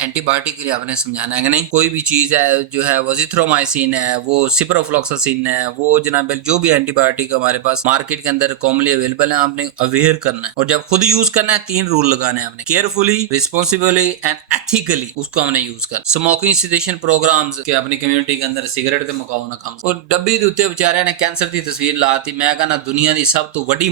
एंटीबायोटिक के लिए आपने समझाना है कि नहीं, कोई भी चीज है जो है वो जिथ्रोमाइसिन है, वो सिप्रोफ्लॉक्सासिन है, वो जनाब जो भी एंटीबायोटिक हमारे पास मार्केट के अंदर कॉमनली अवेलेबल है, आपने अवेयर करना है। और जब खुद यूज करना है 3 रूल लगाने हैं आपने, केयरफुली, रिस्पॉन्सिबली एंड एथिकली, उसको हमने यूज करना। स्मोकिंग सेडेशन प्रोग्राम्स के अपनी कम्युनिटी के अंदर सिगरेट के मुकाओ ना कम। और डब्बी दे उत्ते बेचारे ने कैंसर की तस्वीर लाती। मैं कहना दुनिया की सब तो वड्डी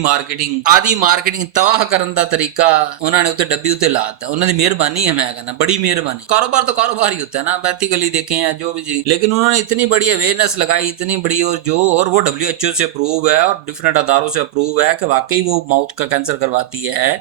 मार्केटिंग, आधी मार्केटिंग तबाह करने का तरीका उन्होंने उत्ते डब्बी उत्ते लाता। उन्होंने मेहरबानी है, मैं कहना बड़ी मेहरबानी। कारोबार तो कारोबार ही होता है ना, एथिकली देखें या जो भी चीज, लेकिन उन्होंने इतनी बड़ी अवेयरनेस लगाई, इतनी बड़ी, और वो WHO से अप्रूव है और डिफरेंट अदारों से अप्रूव है कि वाकई वो माउथ का कैंसर करवाती है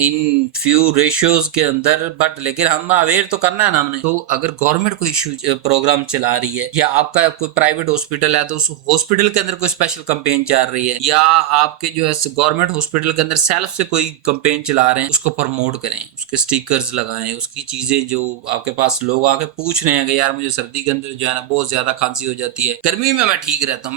इन फ्यू रेशियोज के अंदर। बट लेकिन हम हम अवेयर तो करना है ना हमने। तो अगर गवर्नमेंट कोई इशू प्रोग्राम चला रही है या आपका कोई प्राइवेट हॉस्पिटल है तो उस हॉस्पिटल के अंदर कोई स्पेशल कैंपेन चल रही है या आपके जो है गवर्नमेंट हॉस्पिटल के अंदर सेल्फ से कोई कैंपेन चला रहे हैं, उसको प्रमोट करें, उसके स्टिकर्स लगाएं, उसकी चीजें जो आपके पास लोग आके पूछ रहे हैं कि यार मुझे सर्दी के अंदर जो है ना बहुत ज्यादा खांसी हो जाती है, गर्मी में मैं ठीक रहता हूँ,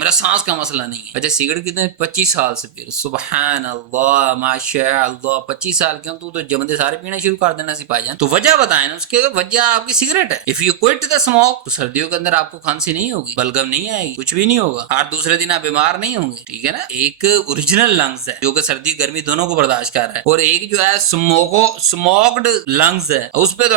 मेरा सांस का मसला नहीं है। अच्छा सिगरेट कितने 25 साल से पी, सुबहान अल्लाह माशाअल्लाह 25 साल के तू तो जमदे सारे पीना शुरू कर देना सी भाईजान। तो वजह बताए ना उसके, वजह आपकी सिगरेट है। If you quit the smoke तो सर्दियों के अंदर आपको खांसी नहीं होगी, बलगम नहीं आएगी, कुछ भी नहीं होगा, और दूसरे दिन आप बीमार नहीं होंगे, ठीक है ना। एक ओरिजिनल लंग्स है जो कि सर्दी गर्मी दोनों को बर्दाश्त कर रहा है, और एक जो है स्मोक्ड लंग्स है, उस पे तो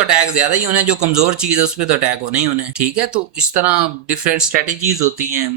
अटैक ज्यादा ही होने, जो कमजोर चीज है उस पे तो अटैक होने ही होने, ठीक है। तो इस तरह डिफरेंट स्ट्रेटेजीज होती हैं,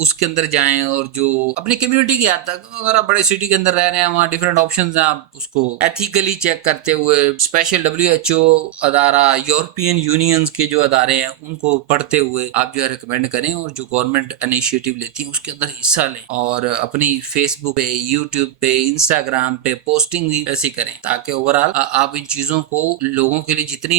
उसके अंदर जाएं, और जो अपनी कम्युनिटी की हद तक, अगर आप बड़े सिटी के अंदर रह रहे हैं वहाँ डिफरेंट ऑप्शंस हैं, आप उसको एथिकली चेक करते हुए स्पेशल WHO अदारा, यूरोपियन यूनियंस के जो अदारे हैं उनको पढ़ते हुए आप जो है रिकमेंड करें, और जो गवर्नमेंट इनिशिएटिव लेती है उसके अंदर हिस्सा लें, और अपनी फेसबुक पे, यूट्यूब पे, इंस्टाग्राम पे पोस्टिंग भी ऐसी करें, ताकि ओवरऑल आप इन चीजों को लोगों के लिए जितनी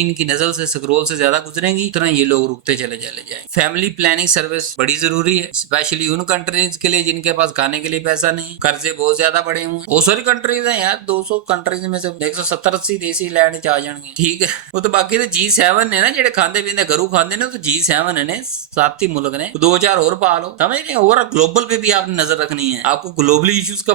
इनकी नजर से स्क्रॉल से ज्यादा गुजरेंगी उतना ये लोग रुकते चले जाए। फैमिली प्लानिंग सर्विस बड़ी जरूरी है, स्पेशली उन कंट्रीज के लिए जिनके पास खाने के लिए पैसा नहीं, कर्जे बहुत ज्यादा बड़े हुए। बहुत सारी कंट्रीज है यार, 200 कंट्रीज में से 170-80 देश ही लैंड च आ जाएंगे, ठीक है। वो तो बाकी तो G7 ने ना, जेडे खाते पीते घरों खाते ने, तो G7 ने 7 ही मुल्क ने, 2-4 और पा लो, समझ नहीं। और ग्लोबल पे भी आपने नजर रखनी है, आपको ग्लोबली इश्यूज का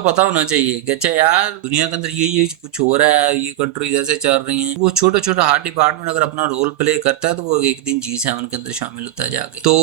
पता होना चाहिए कि अच्छा यार दुनिया के अंदर ये कुछ हो रहा है, ये कंट्रीज ऐसे चल रही हैं। वो छोटा छोटा हर डिपार्टमेंट अगर अपना रोल प्ले करता है तो वो एक दिन G7 के अंदर शामिल होता है जाके। तो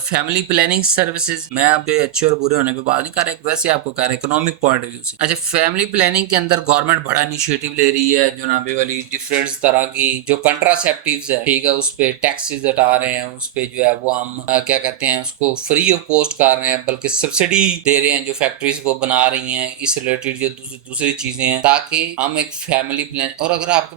फैमिली प्लानिंग सर्विसेज, मैं आपके अच्छे और बुरे होने पे बात नहीं कर रहा, वैसे आपको कह रहा है इकोनॉमिक पॉइंट ऑफ व्यू से। अच्छा फैमिली प्लानिंग के अंदर गवर्नमेंट बड़ा इनिशिएटिव ले रही है, जो नाबे वाली डिफरेंट तरह की जो कंट्रासेप्टिव्स है, ठीक है, उस पे टैक्सेस हटा रहे हैं, उस पे जो है वो हम क्या कहते हैं उसको फ्री ऑफ कॉस्ट कर रहे हैं, बल्कि सब्सिडी दे रहे हैं जो फैक्ट्रीज वो बना रही हैं, इस रिलेटेड जो दूसरी चीजें हैं, ताकि हम एक फैमिली प्लान। और अगर आपके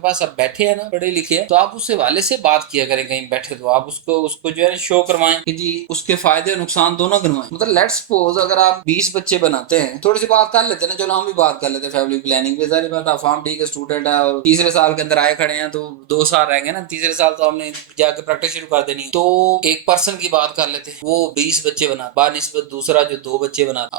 पास आप बैठे हैं ना पढ़े लिखे हैं, तो आप उससे वाले से बात किया करें, कहीं बैठे तो आप उसको जो है शो करवाएं कि जी उसके फायदे और नुकसान दोनों गिनवाएं। मतलब लेट्स सपोज अगर आप 20 बच्चे बनाते हैं, थोड़ी सी बात कर लेते हैं ना, चलो हम भी बात कर लेते हैं फैमिली प्लानिंग पे, सारी बात आप हम ठीक है स्टूडेंट है और तीसरे साल के अंदर आए खड़े हैं, तो 2 साल रहेंगे ना, तीसरे साल तो हमने जाके प्रैक्टिस शुरू कर देनी है। तो एक पर्सन की बात कर लेते हैं, वो 20 बच्चे बना, बानिस्बत दूसरा जो 2 बच्चे बनाता,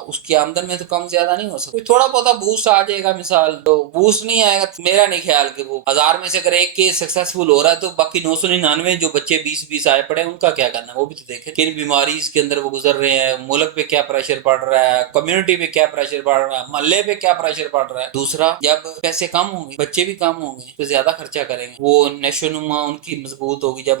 उसकी आमदन में तो कम ज्यादा नहीं हो सकता, कोई थोड़ा बहुत बूस्ट आ जाएगा मिसाल, तो बूस्ट नहीं आएगा तो मेरा नहीं ख्याल कि वो 1000 में से अगर एक केस सक्सेसफुल हो रहा है तो बाकी 999 जो बच्चे 20-20 आए पड़े उनका क्या करना, वो भी तो देखें किन बीमारी के अंदर वो गुजर रहे हैं, मुल्क पे क्या प्रेशर पड़ रहा है, कम्युनिटी पे क्या प्रेशर पड़ रहा है, मोहल्ले पे क्या प्रेशर पड़ रहा है। दूसरा, जब पैसे कम होंगे, बच्चे भी कम होंगे, तो ज्यादा खर्चा करेंगे, वो नशोनुमा उनकी मजबूत होगी, जब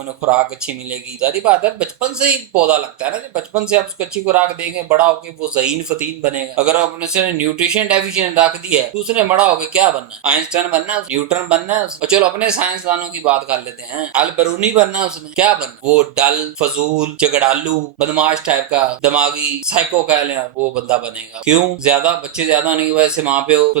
उन्हें खुराक अच्छी मिलेगी। सारी बात है, बचपन से ही पौधा लगता है ना, बचपन से आप उसको अच्छी खुराक देंगे, बड़ा होकर वो ज़हीन फतीन बनेगा। अगर आपने उसे न्यूट्रिशन डेफिशिएंट रख दिया है तो उसने बड़ा होकर क्या बनना है, आइंस्टाइन बनना है, न्यूटन बनना है। और चलो अपने साइंसदानों की बात कर लेते हैं, अल बरूनी बनना है, उसने क्या बनना, वो डल फजूल झगड़ालू बदमाश टाइप का दिमागी साइको कह लें, वो बंदा बनेगा। क्यों? ज्यादा बच्चे ज्यादा होने की वजह से वहां पे वो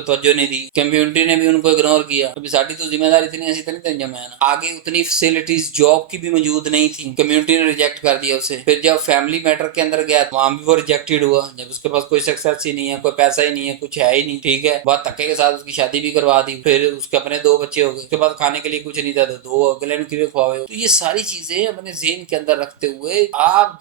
तवज्जो नहीं दी, कम्युनिटी ने भी उनको इग्नोर किया, अभी साड़ी तो जिम्मेदारी इतनी ऐसी तरह जमाना, आगे उतनी फैसिलिटीज जॉब की भी मौजूद नहीं थी, कम्युनिटी ने रिजेक्ट कर दिया उसे। फिर जब फैमिली मैटर के अंदर गया वहां भी वो रिजेक्टेड हुआ, जब उसके पास कोई सक्सेस ही नहीं है, कोई पैसा ही नहीं है, कुछ है ही नहीं, ठीक है, बहुत धक्के के साथ उसकी शादी भी करवा दी, फिर उसके अपने 2 बच्चे हो गए, उसके बाद खाने के लिए कुछ नहीं था तो 2 अगले ने क्यों खुआवे। तो ये सारी चीजें अपने ज़हन के अंदर रखते हुए आप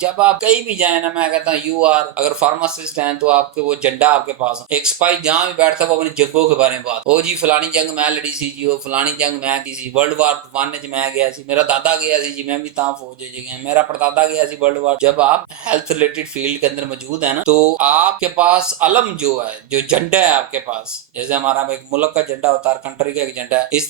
जब आप कहीं भी जाए ना, मैं कहता हूँ यू आर अगर फार्मासिस्ट हैं तो आपके वो झंडा आपके पास, एक सिपाही जहां भी बैठता है वो अपनी जंगों के बारे में बात, ओ जी फलानी जंग मैं लड़ी सी जी, वो फलानी जंग मैं की सी, वर्ल्ड वार 1 मैं गया सी, मेरा दादा गया सी जी, मैं भी ता फौज गया, मेरा परदादा गया सी वर्ल्ड वार। जब आप हेल्थ रिलेटेड फील्ड के अंदर मौजूद है ना, तो आपके पास अलम जो है, जो झंडा है आपके पास, जैसे हमारा एक मुल्क का झंडा होता है, कंट्री का एक झंडा है, इस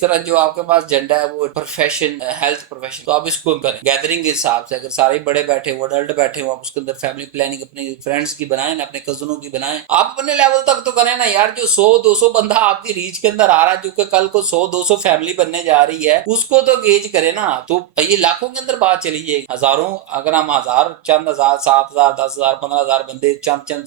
तरह जो आपके पास झंडा है वो प्रोफेशन, हेल्थ प्रोफेशन। तो आप इसको करें गैदरिंग के हिसाब से, अगर सारे बड़े बैठे हो, अडल्ट बैठे हो, आप उसके अंदर फैमिली प्लानिंग अपने फ्रेंड्स की बनाए ना, अपने कजनों की बनाए, आप अपने लेवल तक तो करें ना यार। जो 100-200 बंदा आपकी रीच के अंदर आ रहा है, जो कि कल को 100-200 फैमिली बनने जा रही है, उसको तो गेज करे ना। तो ये लाखों के अंदर बात चली जाएगी, हजारों, अगर हम हजार, चंद हजार, 7,000, 10,000, 15,000 बंदे चंद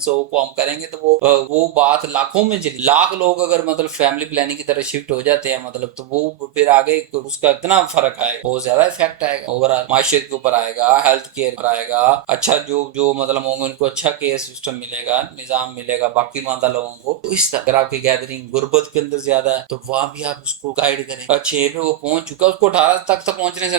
100 को हम करेंगे तो वो बात लाखों में चली। लाख लोग अगर मतलब फैमिली प्लानिंग की तरह शिफ्ट हो जाते हैं, मतलब तो वो फिर आगे उसका इतना फर्क आएगा, बहुत ज्यादा इफेक्ट आएगा, ओवरऑल माशरे के ऊपर आएगा, हेल्थ केयर पर आएगा, अच्छा जो मतलब होंगे उनको अच्छा केयर सिस्टम मिलेगा, निजाम मिलेगा बाकी मादा लोगों को। तो इस तरह अगर आपकी गैदरिंग गुर्बत के अंदर ज्यादा है तो वहां भी आप उसको गाइड करें, अच्छे पे वो पहुंच चुका है, उसको 18 तक तो पहुंचने से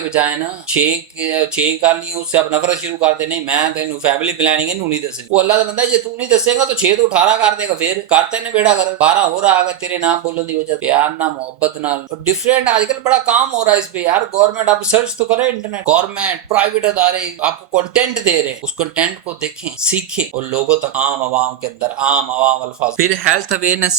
बचाए ना। 6 कर लिए उससे अब नफरत शुरू कर दे, नहीं मैं तेन फैमिली प्लानिंग है नहीं दसे। वो अल्लाह का बंदा जे तू नहीं दसेगा तो 6 तो 18 कर देगा, फिर करते ने बेड़ा कर 12 हो रहा है तेरे नाम बोलने की वजह। प्यार ना मोहब्बत ना डिफरेंट आजकल बड़ा काम हो रहा है इस पे यार। गवर्नमेंट आप सर्च तो करें इंटरनेट, गवर्नमेंट प्राइवेट अदारे आपको कंटेंट दे रहे हैं, उस कंटेंट को देखें सीखें और लोगों तक आम आवाम के अंदर आम आवाम अल्फाज। फिर हेल्थ अवेयरनेस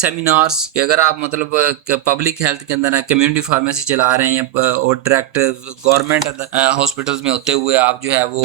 सेमिनार्स कि अगर आप मतलब पब्लिक हेल्थ के अंदर कम्युनिटी फार्मेसी चला रहे हैं और डायरेक्ट गवर्नमेंट हॉस्पिटल्स में होते हुए आप जो है वो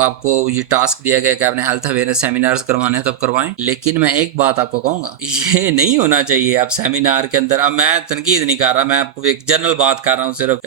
आपको ये टास्क दिया गया कि आपने हेल्थ अवेयरनेस सेमिनार्स करवाने हैं तब करवाएं। लेकिन मैं एक बात आपको कहूंगा, ये नहीं होना चाहिए आप सेमिनार के अंदर, अब मैं तनकीद नहीं कर रहा, मैं आपको एक जनरल बात कर रहा हूँ सिर्फ,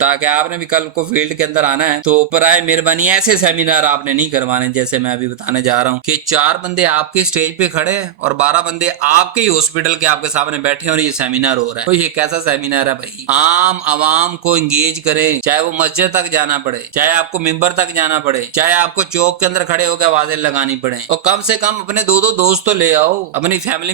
ताकि आपने भी कल को फील्ड के अंदर आना है तो बराए मेहरबानी ऐसे सेमिनार आपने नहीं करवाने जैसे मैं अभी बताने जा रहा हूँ कि 4 बंदे आपके स्टेज पे खड़े हैं और 12 बंदे आपके ही हॉस्पिटल के आपके सामने बैठे और ये सेमिनार हो रहा है। तो ये कैसा सेमिनार है भाई? आम आवाम को इंगेज करें, चाहे वो मस्जिद तक जाना पड़े, चाहे आपको मिंबर तक जाना पड़े, चाहे आपको चौक के अंदर खड़े होकर आवाजें लगानी पड़े, और कम से कम अपने 2-2 दोस्त तो ले आओ, अपनी फैमिली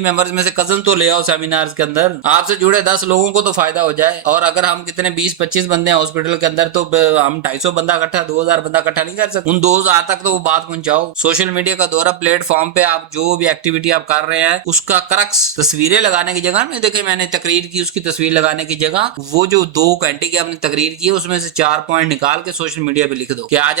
मेंबर्स में से कजन तो ले आओ सेमिनार्स के अंदर, आपसे जुड़े 10 लोगों को तो फायदा हो जाए। और अगर हम कितने 20-25 बंदे हैं हॉस्पिटल के अंदर तो हम 250 बंदा इकट्ठा 2000 बंदा इकट्ठा नहीं कर सकते। उन 2000 तक तो वो बात पहुंचाओ। सोशल मीडिया का दौरा प्लेटफॉर्म पे आप जो भी एक्टिविटी आप कर रहे हैं उसका क्रक्स तस्वीरें लगाने की जगह में, देखे मैंने तकरीर की उसकी तस्वीर लगाने की जगह वो जो 2 घंटे की आपने तकरीर की है उसमें से 4 पॉइंट निकाल के सोशल मीडिया पे लिख दो कि आज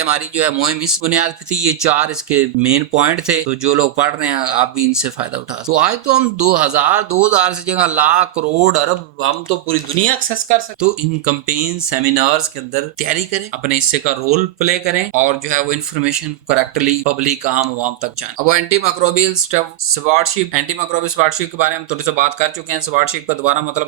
हमारी जो है मुहिम इस बुनियाद पे थी, ये 4 इसके मेन पॉइंट थे, तो जो लोग पढ़ रहे हैं आप भी इनसे फायदा उठा। तो आज तो हम 2000 से जगह लाख करोड़ अरब हम तो पूरी दुनिया एक्सेस कर सकते। तो इन कैंपेन सेमिनार्स के अंदर तैयारी करें, अपने हिस्से का रोल प्ले करें और जो है वो इन्फॉर्मेशन करेक्टली पब्लिक आम आवाम तक जाए। अब एंटी माइक्रोबियल स्टewardship, एंटी माइक्रोबियल स्टewardship के बारे में थोड़ी सी बात कर चुके हैं। स्टewardship का दोबारा मतलब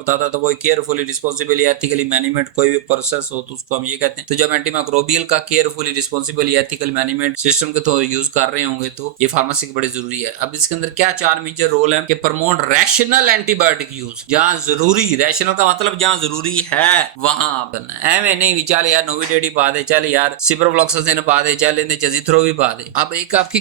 बताता तो वो केयरफुली रिस्पॉन्सिबली एथिकली मैनेजमेंट, कोई भी प्रोसेस हो तो उसको हम ये कहते हैं। तो जब एंटी माइक्रोबियल का carefully responsibly ethical management system के तो यूज कर रहे होंगे तो ये फार्मेसी की बड़ी जरूरी है। अब इसके अंदर क्या 4 मेजर रोल है कि प्रमोट रैशनल एंटीबायोटिक यूज, जहां जरूरी, रैशनल का मतलब जहां जरूरी है वहां करना है, एवं नहीं चल यार नोविडेटी पा दे, चल यार सिप्रोफ्लॉक्सासिन पा दे, चल इन्हें जजिथ्रो भी पा दे। अब एक आपकी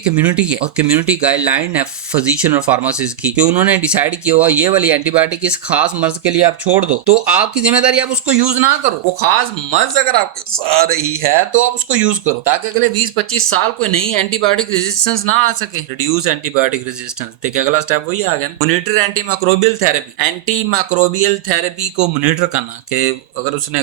कम्युनिटी है और कम्युनिटी गाइडलाइन है फिजिशियन और फार्मासिस्ट की कि उन्होंने डिसाइड किया हुआ ये वाली एंटीबायोटिक इस खास मर्ज के लिए आप छोड़ दो, तो आपकी जिम्मेदारी आप उसको यूज ना करो। वो खास मर्ज अगर आपके आ रही है तो आप उसको यूज करो ताकि अगले 20-25 साल कोई नई एंटीबायोटिक रेजिस्टेंस ना आ सके। रिड्यूस एंटीबायोटिक रेजिस्टेंस, देखिए अगला स्टेप वही आ गया। Monitor anti microbial therapy, anti microbial therapy को मॉनिटर करना कि अगर उसने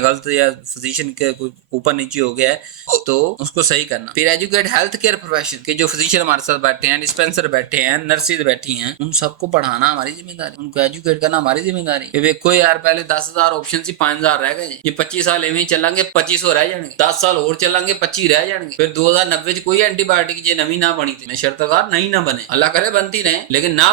गलत या फिजिशियन के ऊपर नीचे हो गया है तो उसको सही करना। फिर एजुकेट हेल्थ केयर प्रोफेशन के जो फिजिशियन हमारे साथ बैठे हैं, डिस्पेंसर बैठे हैं, नर्सेज बैठी हैं, उन सबको पढ़ाना हमारी जिम्मेदारी, उनको एजुकेट करना हमारी जिम्मेदारी। देखो यार पहले 10,000 ऑप्शन से 5,000 रह गए, ये 25 साल एवं चलेंगे 2500 रह जाएंगे, 10 साल और चलेंगे 25 रह जाएंगे। फिर 2090 कोई एंटीबायोटिक जो नवी ना बनी थी, मैं शर्तकार नहीं ना बने, अल्लाह करे बनती रहे, लेकिन ना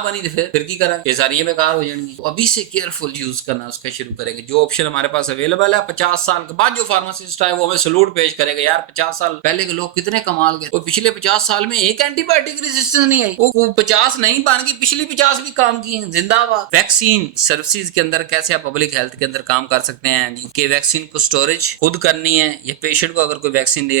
बनी तो फिर की करा, ये सारी बेकार हो जाएंगी। तो अभी से केयरफुल यूज करना उसका शुरू करेंगे। जो ऑप्शन हमारे पास अवेलेबल है 50 साल के बाद जो फार्मासिस्ट है वो हमें सलूट पेश करेगा, यार 50 साल पहले के लोग कितने कमाल गए, वो पिछले 50 साल में एक एंटीबायोटिक रेजिस्टेंस नहीं आई, वो 50 नहीं बन गई, पिछली 50 भी काम की है, जिंदाबाद। वैक्सीन सर्विसेज के अंदर कैसे आप पब्लिक हेल्थ के अंदर काम कर सकते हैं कि वैक्सीन को स्टोरेज खुद करनी है या पेशेंट को अगर कोई वैक्सीन दे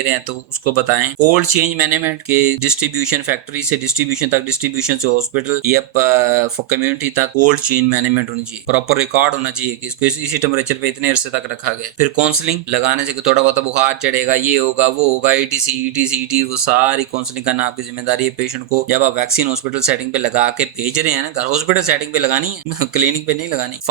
रहे हैं तो उसको बताएं। कोल्ड चेंज मैनेजमेंट के डिस्ट्रीब्यूशन, फैक्ट्री से डिस्ट्रीब्यूशन तक, डिस्ट्रीब्यूशन से हॉस्पिटल या फॉर कम्युनिटी तक कोल्ड चेन मैनेजमेंट होनी चाहिए, प्रॉपर रिकॉर्ड होना चाहिए कि इसको इसी टेम्परेचर पे इतने अरसे तक रखा गया। फिर काउंसलिंग लगाने से थोड़ा बहुत बुखार चढ़ेगा, ये होगा वो होगा, ETC वो सारी काउंसलिंग करना आपकी जिम्मेदारी है। पेशेंट को जब आप वैक्सीन हॉस्पिटल सेटिंग पे लगा के भेज रहे हैं ना, घर हॉस्पिटल सेटिंग पे लगानी है, क्लिनिक पे नहीं लगानी,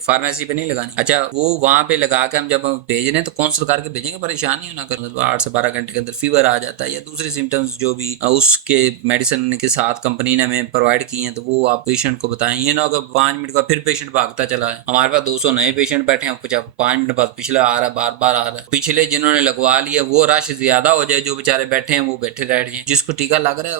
फार्मेसी पे नहीं लगानी। अच्छा वो वहां पे लगा के हम जब भेज रहे हैं तो काउंसल करके भेजेंगे, परेशान नहीं होना कर। 8 से 12 घंटे के अंदर फीवर आ जाता है या दूसरे सिम्टम्स जो भी उसके मेडिसिन के साथ कंपनी ने हमें प्रोवाइड की है तो वो आप पेशेंट को बताएं। ये ना अगर 5 मिनट का फिर पेशेंट भागता चला है, हमारे पास 200 नए पेशेंट बैठे हैं, 5 मिनट बाद पिछला आ रहा है, बार बार आ रहा है, पिछले जिन्होंने लगवा लिया वो रश ज्यादा हो जाए, जो बेचारे बैठे हैं वो बैठे रह जाए। जिसको टीका लग रहा है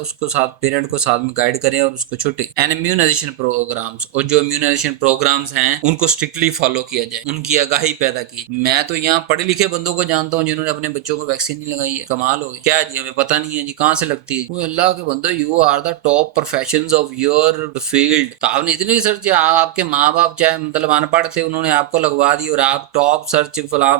उसको साथ पेरेंट को साथ में गाइड करें और उसको छुट्टी। एंड इम्यूनाइजेशन प्रोग्राम्स, और जो इम्यूनाइजेशन प्रोग्राम्स हैं उनको स्ट्रिक्टली फॉलो किया जाए, उनकी आगाही पैदा की। मैं तो यहाँ पढ़े लिखे बंदों को जानता हूँ जिन्होंने अपने बच्चों को वैक्सीन नहीं लगाई है, कमाल हो गया। क्या जी हमें पता नहीं है जी कहाँ से लगती है, वो अल्लाह के बंदो, you are the top professions of your field. तो आपने इतनी रिसर्च, आपके माँ बाप चाहे मतलब अनपढ़ थे, उन्होंने आपको लगवा दी और आप टॉप सर्च फला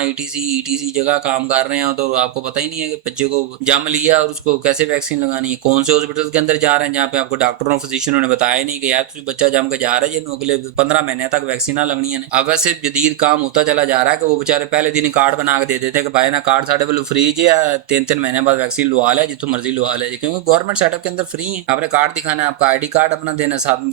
ETC जगह काम कर रहे हैं, तो आपको पता ही नहीं है कि बच्चे को जम लिया और उसको कैसे वैक्सीन लगानी है। कौन से हॉस्पिटल के अंदर जा रहे हैं जहाँ पे आपको डॉक्टरों और फिजिशियनों ने बताया नहीं कि यार तुम बच्चा जम के जा रहा है जिन्होंने अगले 15 महीने तक वैक्सीन लगनी है। अब वैसे जदीद काम होता चला जा रहा है कि वो बेचारे पहले दिन ही कार्ड बना के दे देते हैं कि भाई ना कार्ड साढ़े वालों फ्री जी या 3-3 महीने बाद वैक्सीन लगा ले जितो मर्जी लगा ले, क्योंकि गवर्नमेंट सेटअप के अंदर फ्री है। आपने कार्ड दिखाना है, आपका आईडी कार्ड अपना देना, साथ में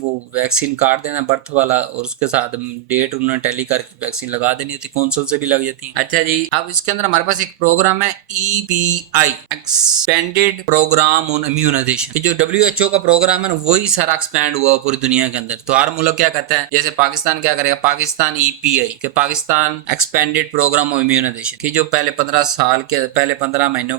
वो वैक्सीन कार्ड देना बर्थ वाला, और उसके साथ डेट उन्होंने टैली करके वैक्सीन लगा देनी होती, कौंसल से भी लग जाती है। अच्छा जी, अब इसके अंदर हमारे पास एक प्रोग्राम है EPI, expanded program on immunization. जो WHO का प्रोग्राम है ना वही सारा एक्सपैंड हुआ पूरी दुनिया के अंदर। तो हर मुल्क क्या कहता है, जैसे पाकिस्तान क्या करेगा, पाकिस्तान EPI के Pakistan expanded program of immunization की जो पहले 15 साल के पहले 15 महीनों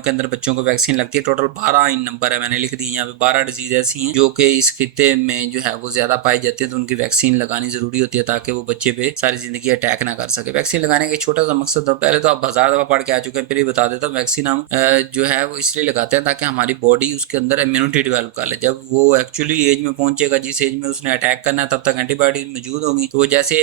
के अंदर बच्चों को वैक्सीन लगती है। टोटल 12 इन नंबर है, मैंने लिख दी यहाँ पे 12 डिजीज ऐसी हैं जो कि इस खिते में जो है वो ज्यादा पाई जाती है, तो उनकी वैक्सीन लगानी जरूरी होती है ताकि वो बच्चे पे सारी जिंदगी अटैक ना कर सके। वैक्सीन लगाने का छोटा सा मकसद, पहले तो आप 1000 दफा पढ़ के आ चुके हैं, फिर ही बता देता हूँ। वैक्सीन हम जो है वो इसलिए लगाते हैं ताकि हमारी बॉडी उसके अंदर इम्यूनिटी डेवलप कर ले। जब वो एक्चुअली एज में पहुंचेगा, जिस एज में उसने अटैक करना है, तब तक एंटीबॉडीज मौजूद होंगी, तो वो जैसे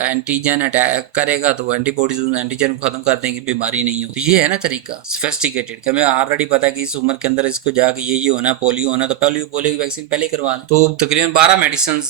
एंटीजन अटैक करेगा तो वो एंटीबॉडीज उस एंटीजन को खत्म कर देंगे, बीमारी नहीं हो। तो ये है ना तरीका सोफिस्टिकेटेड, कि हमें ऑलरेडी पता है कि इस उम्र के अंदर इसको जाके ये होना, पोलियो होना, तो पोलियो की वैक्सीन पहले ही करवा लें। तो तकरीबन 12 मेडिसिन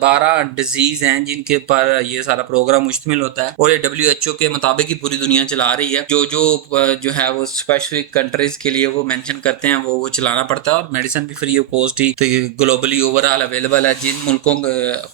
12 डिजीज हैं जिनके ऊपर ये सारा प्रोग्राम मुश्तमिल होता है, और ये WHO के मुताबिक ही पूरी दुनिया चला रही है। जो है वो स्पेसिफिक कंट्रीज के लिए वो मेंशन करते हैं, वो चलाना पड़ता है, और मेडिसिन भी फ्री ऑफ कॉस्ट ही तो ये ग्लोबली ओवरऑल अवेलेबल है। जिन मुल्कों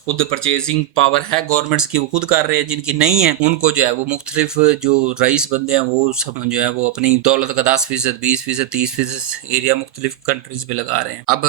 खुद परचेजिंग पावर है गवर्नमेंट्स की वो खुद कर रहे हैं, जिनकी नहीं है उनको जो है वो मुख्तलिफ जो रईस बंदे हैं वो सब जो है वो अपनी दौलत का 10%, 20%, 30% एरिया मुख्तलिफ कंट्रीज पे लगा रहे हैं। अब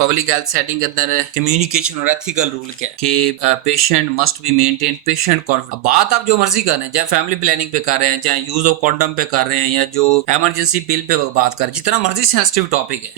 पब्लिक हेल्थ सेटिंग के अंदर कम्युनिकेशन और एथिकल रूल क्या है कि patient must be maintain patient confidence. बात आप जो मर्जी कर रहे हैं, चाहे फैमिली प्लानिंग पे कर रहे हैं, चाहे यूज ऑफ कॉन्डम पे कर रहे हैं, या जो इमरजेंसी पिल पे बात कर रहे हैं, जितना मर्जी सेंसिटिव टॉपिक है,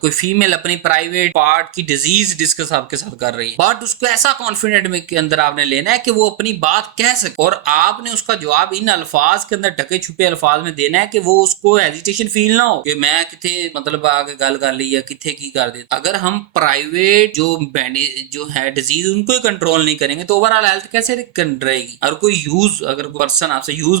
कोई फीमेल अपनी प्राइवेट पार्ट की डिजीज डिस्कस आपके साथ कर रही है, बट उसको ऐसा कॉन्फिडेंट में के अंदर आपने लेना है कि वो अपनी बात कह सके, और आपने उसका जवाब इन अल्फाज के अंदर ढके छुपे अल्फाज में देना है कि वो उसको हेजिटेशन फील ना हो कि मैं किथे मतलब आगे गल कर ली या किथे की कर दे। अगर हम प्राइवेट जो है डिजीज उनको ही कंट्रोल नहीं करेंगे तो ओवरऑल हेल्थ कैसे रहेगी। और कोई अगर पर्सन आपसे यूज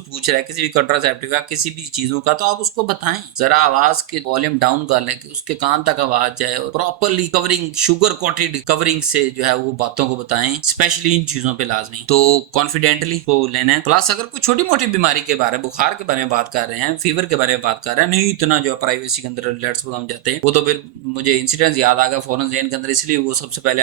पूछ रहा है किसी भी कंट्रासेप्टिव का, किसी भी चीजों का, तो आप उसको बताएं, जरा आवाज के वॉल्यूम डाउन कर लें कि उसके कान तक आवाज जाए, और properly covering sugar coated covering से जो है वो बातों को बताएं, स्पेशली इन चीजों पे लाजमी तो कॉन्फिडेंटली को लेना है। प्लस अगर कोई छोटी मोटी बीमारी के बारे में, बुखार के बारे में बात कर रहे हैं, फीवर के बारे में बात कर रहे हैं, नहीं इतना जो प्राइवेसी के अंदर लेट्स हम जाते हैं, वो तो फिर मुझे इंसिडेंट याद आ गया फौरन ज़हन के अंदर, इसलिए वो सबसे पहले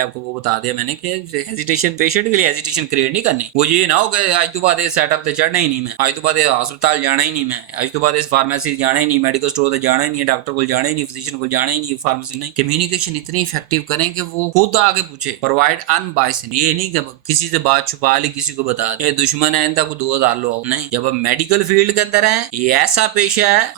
आपको वो बता दिया मैंने कि हेजिटेशन पेशेंट के लिए हेजिटेशन क्रिएट नहीं करनी। वो ये ना हो कि आज तो बाद सेटअप पे चढ़ना ही नहीं, मैं आज तो बाद अस्पताल जाना ही नहीं, मैं आज तो बाद इस फार्मेसी जाना ही नहीं, मेडिकल स्टोर पे जाना ही नहीं, डॉक्टर को जाना ही नहीं, फिजिशियन को जाना ही नहीं, फार्मेसी नहीं। कम्युनिकेशन इतनी इफेक्टिव करें कि वो खुद आगे पूछे, प्रोवाइड अनबायस्ड, ये नहीं कि किसी से बात छुपा ली, किसी को बता दे दुश्मन है इनका को 2000 लो नहीं। जब आप मेडिकल फील्ड के अंदर है, ये ऐसा पेशा है,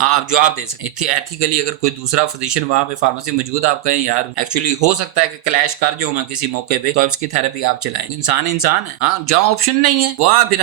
आप जवाब दे सकते एथिकली। अगर कोई दूसरा फिजिशियन वहां पे फार्मेसी मौजूद, आप कहें यार एक्चुअली हो सकता है कि क्लैश कर जो मैं किसी मौके पे, तो इसकी थेरेपी आप चलाएं। इंसान है, हाँ, जहाँ ऑप्शन नहीं है वहां फिर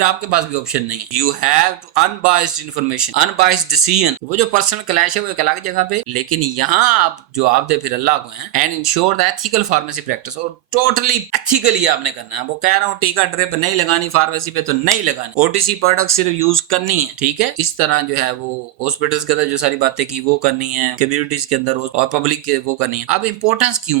आपके पास भी ऑप्शन नहीं है। You have to unbiased information, unbiased decision. वो जो पर्सनल क्लैश है वो एक अलग जगह पे, लेकिन यहाँ आप जवाब दे फिर अल्लाह को हैं, and ensure the ethical pharmacy practice, और टोटली एथिकली आपने करना है। वो कह रहा हूँ टीका ड्रिप नहीं लगानी फार्मेसी पे तो नहीं लगानी, OTC प्रोडक्ट सिर्फ यूज करनी है, ठीक है। इस तरह जो है वो हॉस्पिटल्स के अंदर जो सारी बातें की वो करनी है, कम्युनिटीज के अंदर और पब्लिक के वो करनी है। अब इंपॉर्टेंस क्यों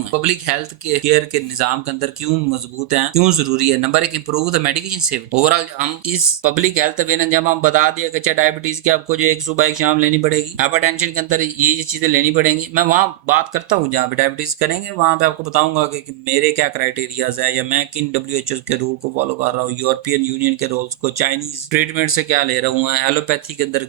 है पब्लिक हेल्थ के केयर के निजाम के अंदर, क्यों मजबूत है, क्यों जरूरी है। Number 1, improve the medication safety. Overall हम इस पब्लिक हेल्थ अवेयरनेस जब हम बता दिया कि अच्छा डायबिटीज की आपको जो एक सुबह एक शाम लेनी पड़ेगी, हाइपरटेंशन के अंदर ये चीजें लेनी पड़ेंगी, मैं वहां बात करता हूँ जहाँ पे डायबिटीज करेंगे, वहां पे आपको बताऊंगा कि मेरे क्या क्राइटेरियाज है, या मैं किन WHO के रूल को फॉलो कर रहा हूँ, यूरोपियन यूनियन के रूल्स को, चाइनीज ट्रीटमेंट से क्या ले रहा हूँ, एलोपैथी के अंदर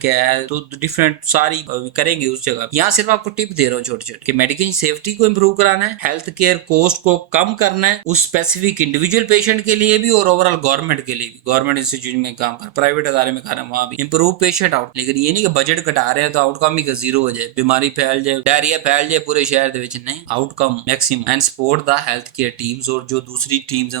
क्या है, तो डिफरेंट सारी करेंगे उस जगह। यहाँ सिर्फ आपको टिप दे रहा हूँ छोटे छोटे कि मेडिकेशन सेफ्टी को इंप्रूव कराना है, हेल्थ केयर कॉस्ट को कम करना है, उस स्पेसिफिक इंडिविजुअल पेशेंट के लिए भी और ओवरऑल गवर्नमेंट के लिए भी। गवर्नमेंट इंस्टीट्यूट में काम कर, प्राइवेट अदारे में कर वहां भी इंप्रूव पेशेंट आउट। लेकिन ये नहीं कि बजट घटा रहे हैं तो आउटकम ही जीरो हो जाए, बीमारी फैल जाए, डायरिया फैल जाए पूरे शहर दे विच, नहीं, outcome maximum. And support the health care teams, और जो दूसरी टीम्स है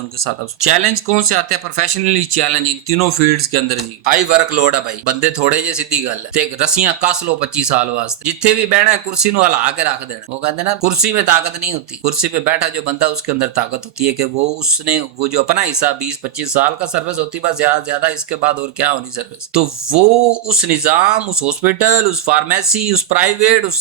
उनके साथ। चैलेंज कौन से आते हैं प्रोफेशनली चैलेंज इन तीनों फील्ड्स के अंदर जी। हाई वर्कलोड है भाई, बंदे थोड़े जे, सीधी गल है, रस्सियां कस लो 25 साल वास्ते, जिथे भी बैठा है कुर्सी नु हला के रख देना। वो कहते ना कुर्सी में ताकत नहीं होती, कुर्सी पे बैठा जो बंदा उसके अंदर ताकत होती है कि वो जो अपना हिस्सा 20-25 साल का सर्विस होती है बस, ज्यादा इसके बाद और क्या होनी सर्विस। तो वो उस निजाम, उस हॉस्पिटल, उस फार्मेसी, उस प्राइवेट, उस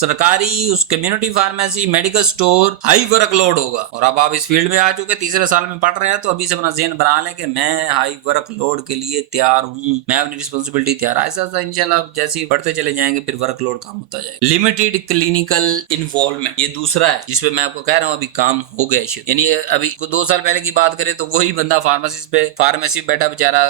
सरकारी, उस community pharmacy, medical store high workload होगा। और अब आप इस फील्ड में आ चुके, तीसरे साल में पढ़ रहे हैं, तो अभी से अपना ज़हन बना लें कि मैं हाई हाई वर्कलोड के लिए तैयार हूँ, मैं अपनी रिस्पॉन्सिबिलिटी तैयार। ऐसा ऐसा इंशाल्लाह जैसे ही बढ़ते चले जाएंगे फिर वर्कलोड कम होता जाएगा। लिमिटेड क्लिनिकल इन्वॉल्वमेंट, ये दूसरा है जिसपे मैं आपको कह रहा हूँ अभी काम हो गया शुरू। यानी अभी 2 साल पहले की बात करें तो वही बंदा फार्मेसी बैठा बेचारा,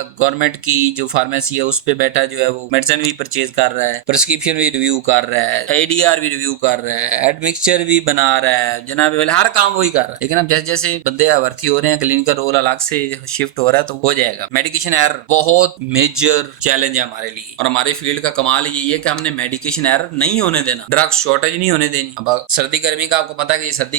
गवर्नमेंट की जो फार्मेसी है उस पे बैठा जो है वो मेडिसिन भी परचेज कर रहा है, प्रिस्क्रिप्शन भी रिव्यू कर रहा है, ADR भी रिव्यू कर रहा है, एडमिक्सचर भी बना रहा है, जनाब वाले हर काम वही कर रहा है। लेकिन अब जैसे जैसे बंदे भर्ती हो रहे हैं, क्लिनिकल रोल अलग से शिफ्ट हो रहा है तो हो जाएगा। मेडिकेशन एरर बहुत मेजर चैलेंज है हमारे लिए, और हमारे फील्ड का कमाल यही है कि हमने मेडिकेशन एरर नहीं होने देना, ड्रग शॉर्टेज नहीं होने देनी। अब सर्दी गर्मी का आपको पता है कि सर्दी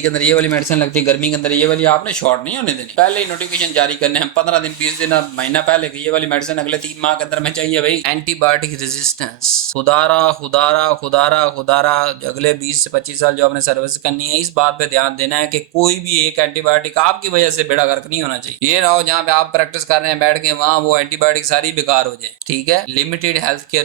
के अंदर ये वाली मेडिसिन लगती है, गर्मी के अंदर ये वाली, आपने शॉर्ट नहीं होने देनी। पहले ही नोटिफिकेशन जारी करने हैं 15 दिन 20 दिन महीना पहले कि ये वाली मेडिसिन अगले 3 माह के अंदर में चाहिए भाई। एंटीबायोटिक रेजिस्टेंस, खुदारा खुदारा खुदारा खुदारा अगले 20 से 25 साल जो आपने सर्विस करनी है, इस बात पे ध्यान देना है कि कोई भी एक एंटीबायोटिक आपकी वजह से बेड़ा गर्क नहीं होना चाहिए। ये ना हो जहाँ पे आप प्रैक्टिस कर रहे हैं बैठ के, वहां वो एंटीबायोटिक सारी बेकार हो जाए। ठीक है, लिमिटेड हेल्थ केयर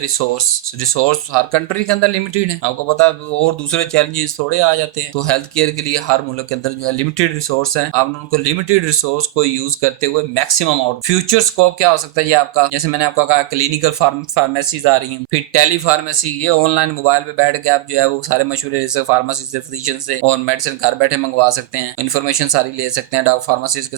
रिसोर्स हर कंट्री के अंदर लिमिटेड है, आपको पता है, और दूसरे चैलेंजेस थोड़े आ जाते हैं। तो हेल्थ केयर के लिए हर मुल्क के अंदर जो है लिमिटेड रिसोर्स है, आपने उनको लिमिटेड रिसोर्स को यूज करते हुए मैक्सिमम आउट। फ्यूचर स्कोप क्या हो सकता है ये आपका, जैसे मैंने आपको कहा क्लिनिकल फार्मेसीज आ रही हैं, फिर टेली फार्मेसी, ये ऑनलाइन मोबाइल पे बैठ के आप जो है वो सारे मशहूर फार्मेसी से, फिजिशियन से और मेडिसिन घर बैठे मंगवा सकते हैं, इन्फॉर्मेशन सारी ले सकते हैं, डॉक्टर फार्मासिस्ट के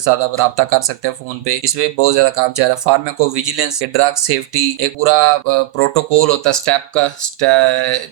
साथ आप रब्ता कर सकते हैं फोन पे। इसमें बहुत ज्यादा काम चल रहा है। फार्माको विजिलेंस, ड्रग सेफ्टी, एक पूरा प्रोटोकॉल होता है, स्टेप का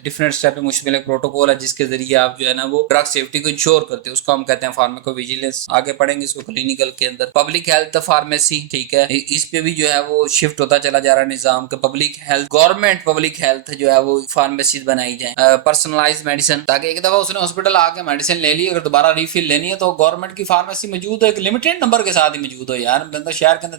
डिफरेंट स्टेप पे मुश्किल एक प्रोटोकॉल है जिसके जरिए आप जो है ना वो ड्रग सेफ्टी को इंश्योर करते हैं, उसको हम कहते हैं फार्माको विजिलेंस। आगे पढ़ेंगे इसको क्लिनिकल के अंदर। पब्लिक हेल्थ फार्मेसी, ठीक है, इस पे भी जो है वो शिफ्ट होता चला जा रहा है निजाम के। Public health, government public health जो है वो फार्मेसी बनाई जाए। पर्सनलाइज मेडिसिन, ताकि एक दफा उसने हॉस्पिटल आके मेडिसिन ले ली, अगर दोबारा रिफिल लेनी है तो गवर्नमेंट की फार्मेसी मौजूद है, एक लिमिटेड नंबर के साथ ही मौजूद हो यार। बंदा शहर के अंदर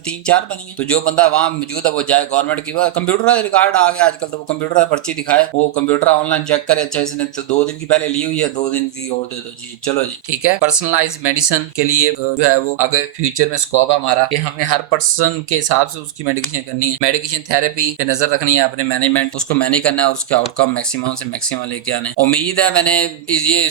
3-4 बनी है, तो जो बंदा वहां मौजूद है वो जाए गवर्नमेंट की। कंप्यूटर रिकॉर्ड आ गया आजकल, तो वो कंप्यूटर पर्ची दिखाए, वो कंप्यूटर ऑनलाइन चेक करे, अच्छा इसने तो 2 दिन की पहले ली हुई है, 2 दिन की और दे दो जी, चलो जी ठीक है। पर्सनलाइज मेडिसिन के लिए जो है वो आगे फ्यूचर में स्कोप है हमारा कि हमें हर पर्सन के हिसाब से उसकी मेडिकेशन करनी है। मेडिकेशन थेरेपी पे नजर रखनी है अपने मैनेजमेंट, उसको मैनेज करना है और उसके आउटकम मैक्सिमम से मैक्सिमम लेके आने। उम्मीद है मैंने ये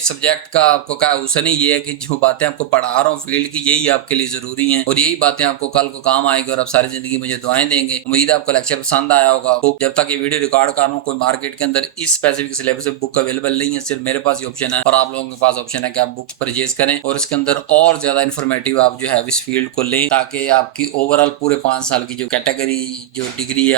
सब्जेक्ट का आपको कहा हुसन ही ये है कि जो बातें आपको पढ़ा रहा हूँ फील्ड की, यही आपके लिए जरूरी हैं और यही बातें आपको कल को काम आएगी और आप सारी जिंदगी मुझे दुआएं देंगे। उम्मीद है आपको लेक्चर पसंद आया होगा। तो जब तक ये वीडियो रिकॉर्ड कर रहा हूँ, कोई मार्केट के अंदर इस स्पेसिफिक सिलेबस में बुक अवेलेबल नहीं है, सिर्फ मेरे पास ही ऑप्शन है और आप लोगों के पास ऑप्शन है कि आप बुक परचेज करें और इसके अंदर और ज्यादा इन्फॉर्मेटिव आप जो है इस फील्ड को लें, ताकि आपकी ओवरऑल पूरे 5 साल की जो कैटेगरी जो डिग्री है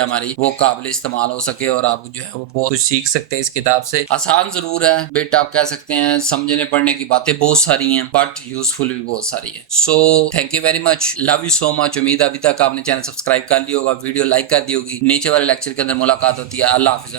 हमारी वो काबिल इस्तेमाल हो सके और आप जो है वो बहुत कुछ सीख सकते हैं इस किताब से। आसान जरूर है बेटा, आप कह सकते हैं, समझने पढ़ने की बातें बहुत सारी हैं बट यूजफुल भी बहुत सारी है। So thank you very much, love you so much. उम्मीद है अभी तक आपने चैनल सब्सक्राइब कर लिया होगा, वीडियो लाइक कर दी होगी। नीचे वाले लेक्चर के अंदर मुलाकात होती है। अल्लाह हाफिज़।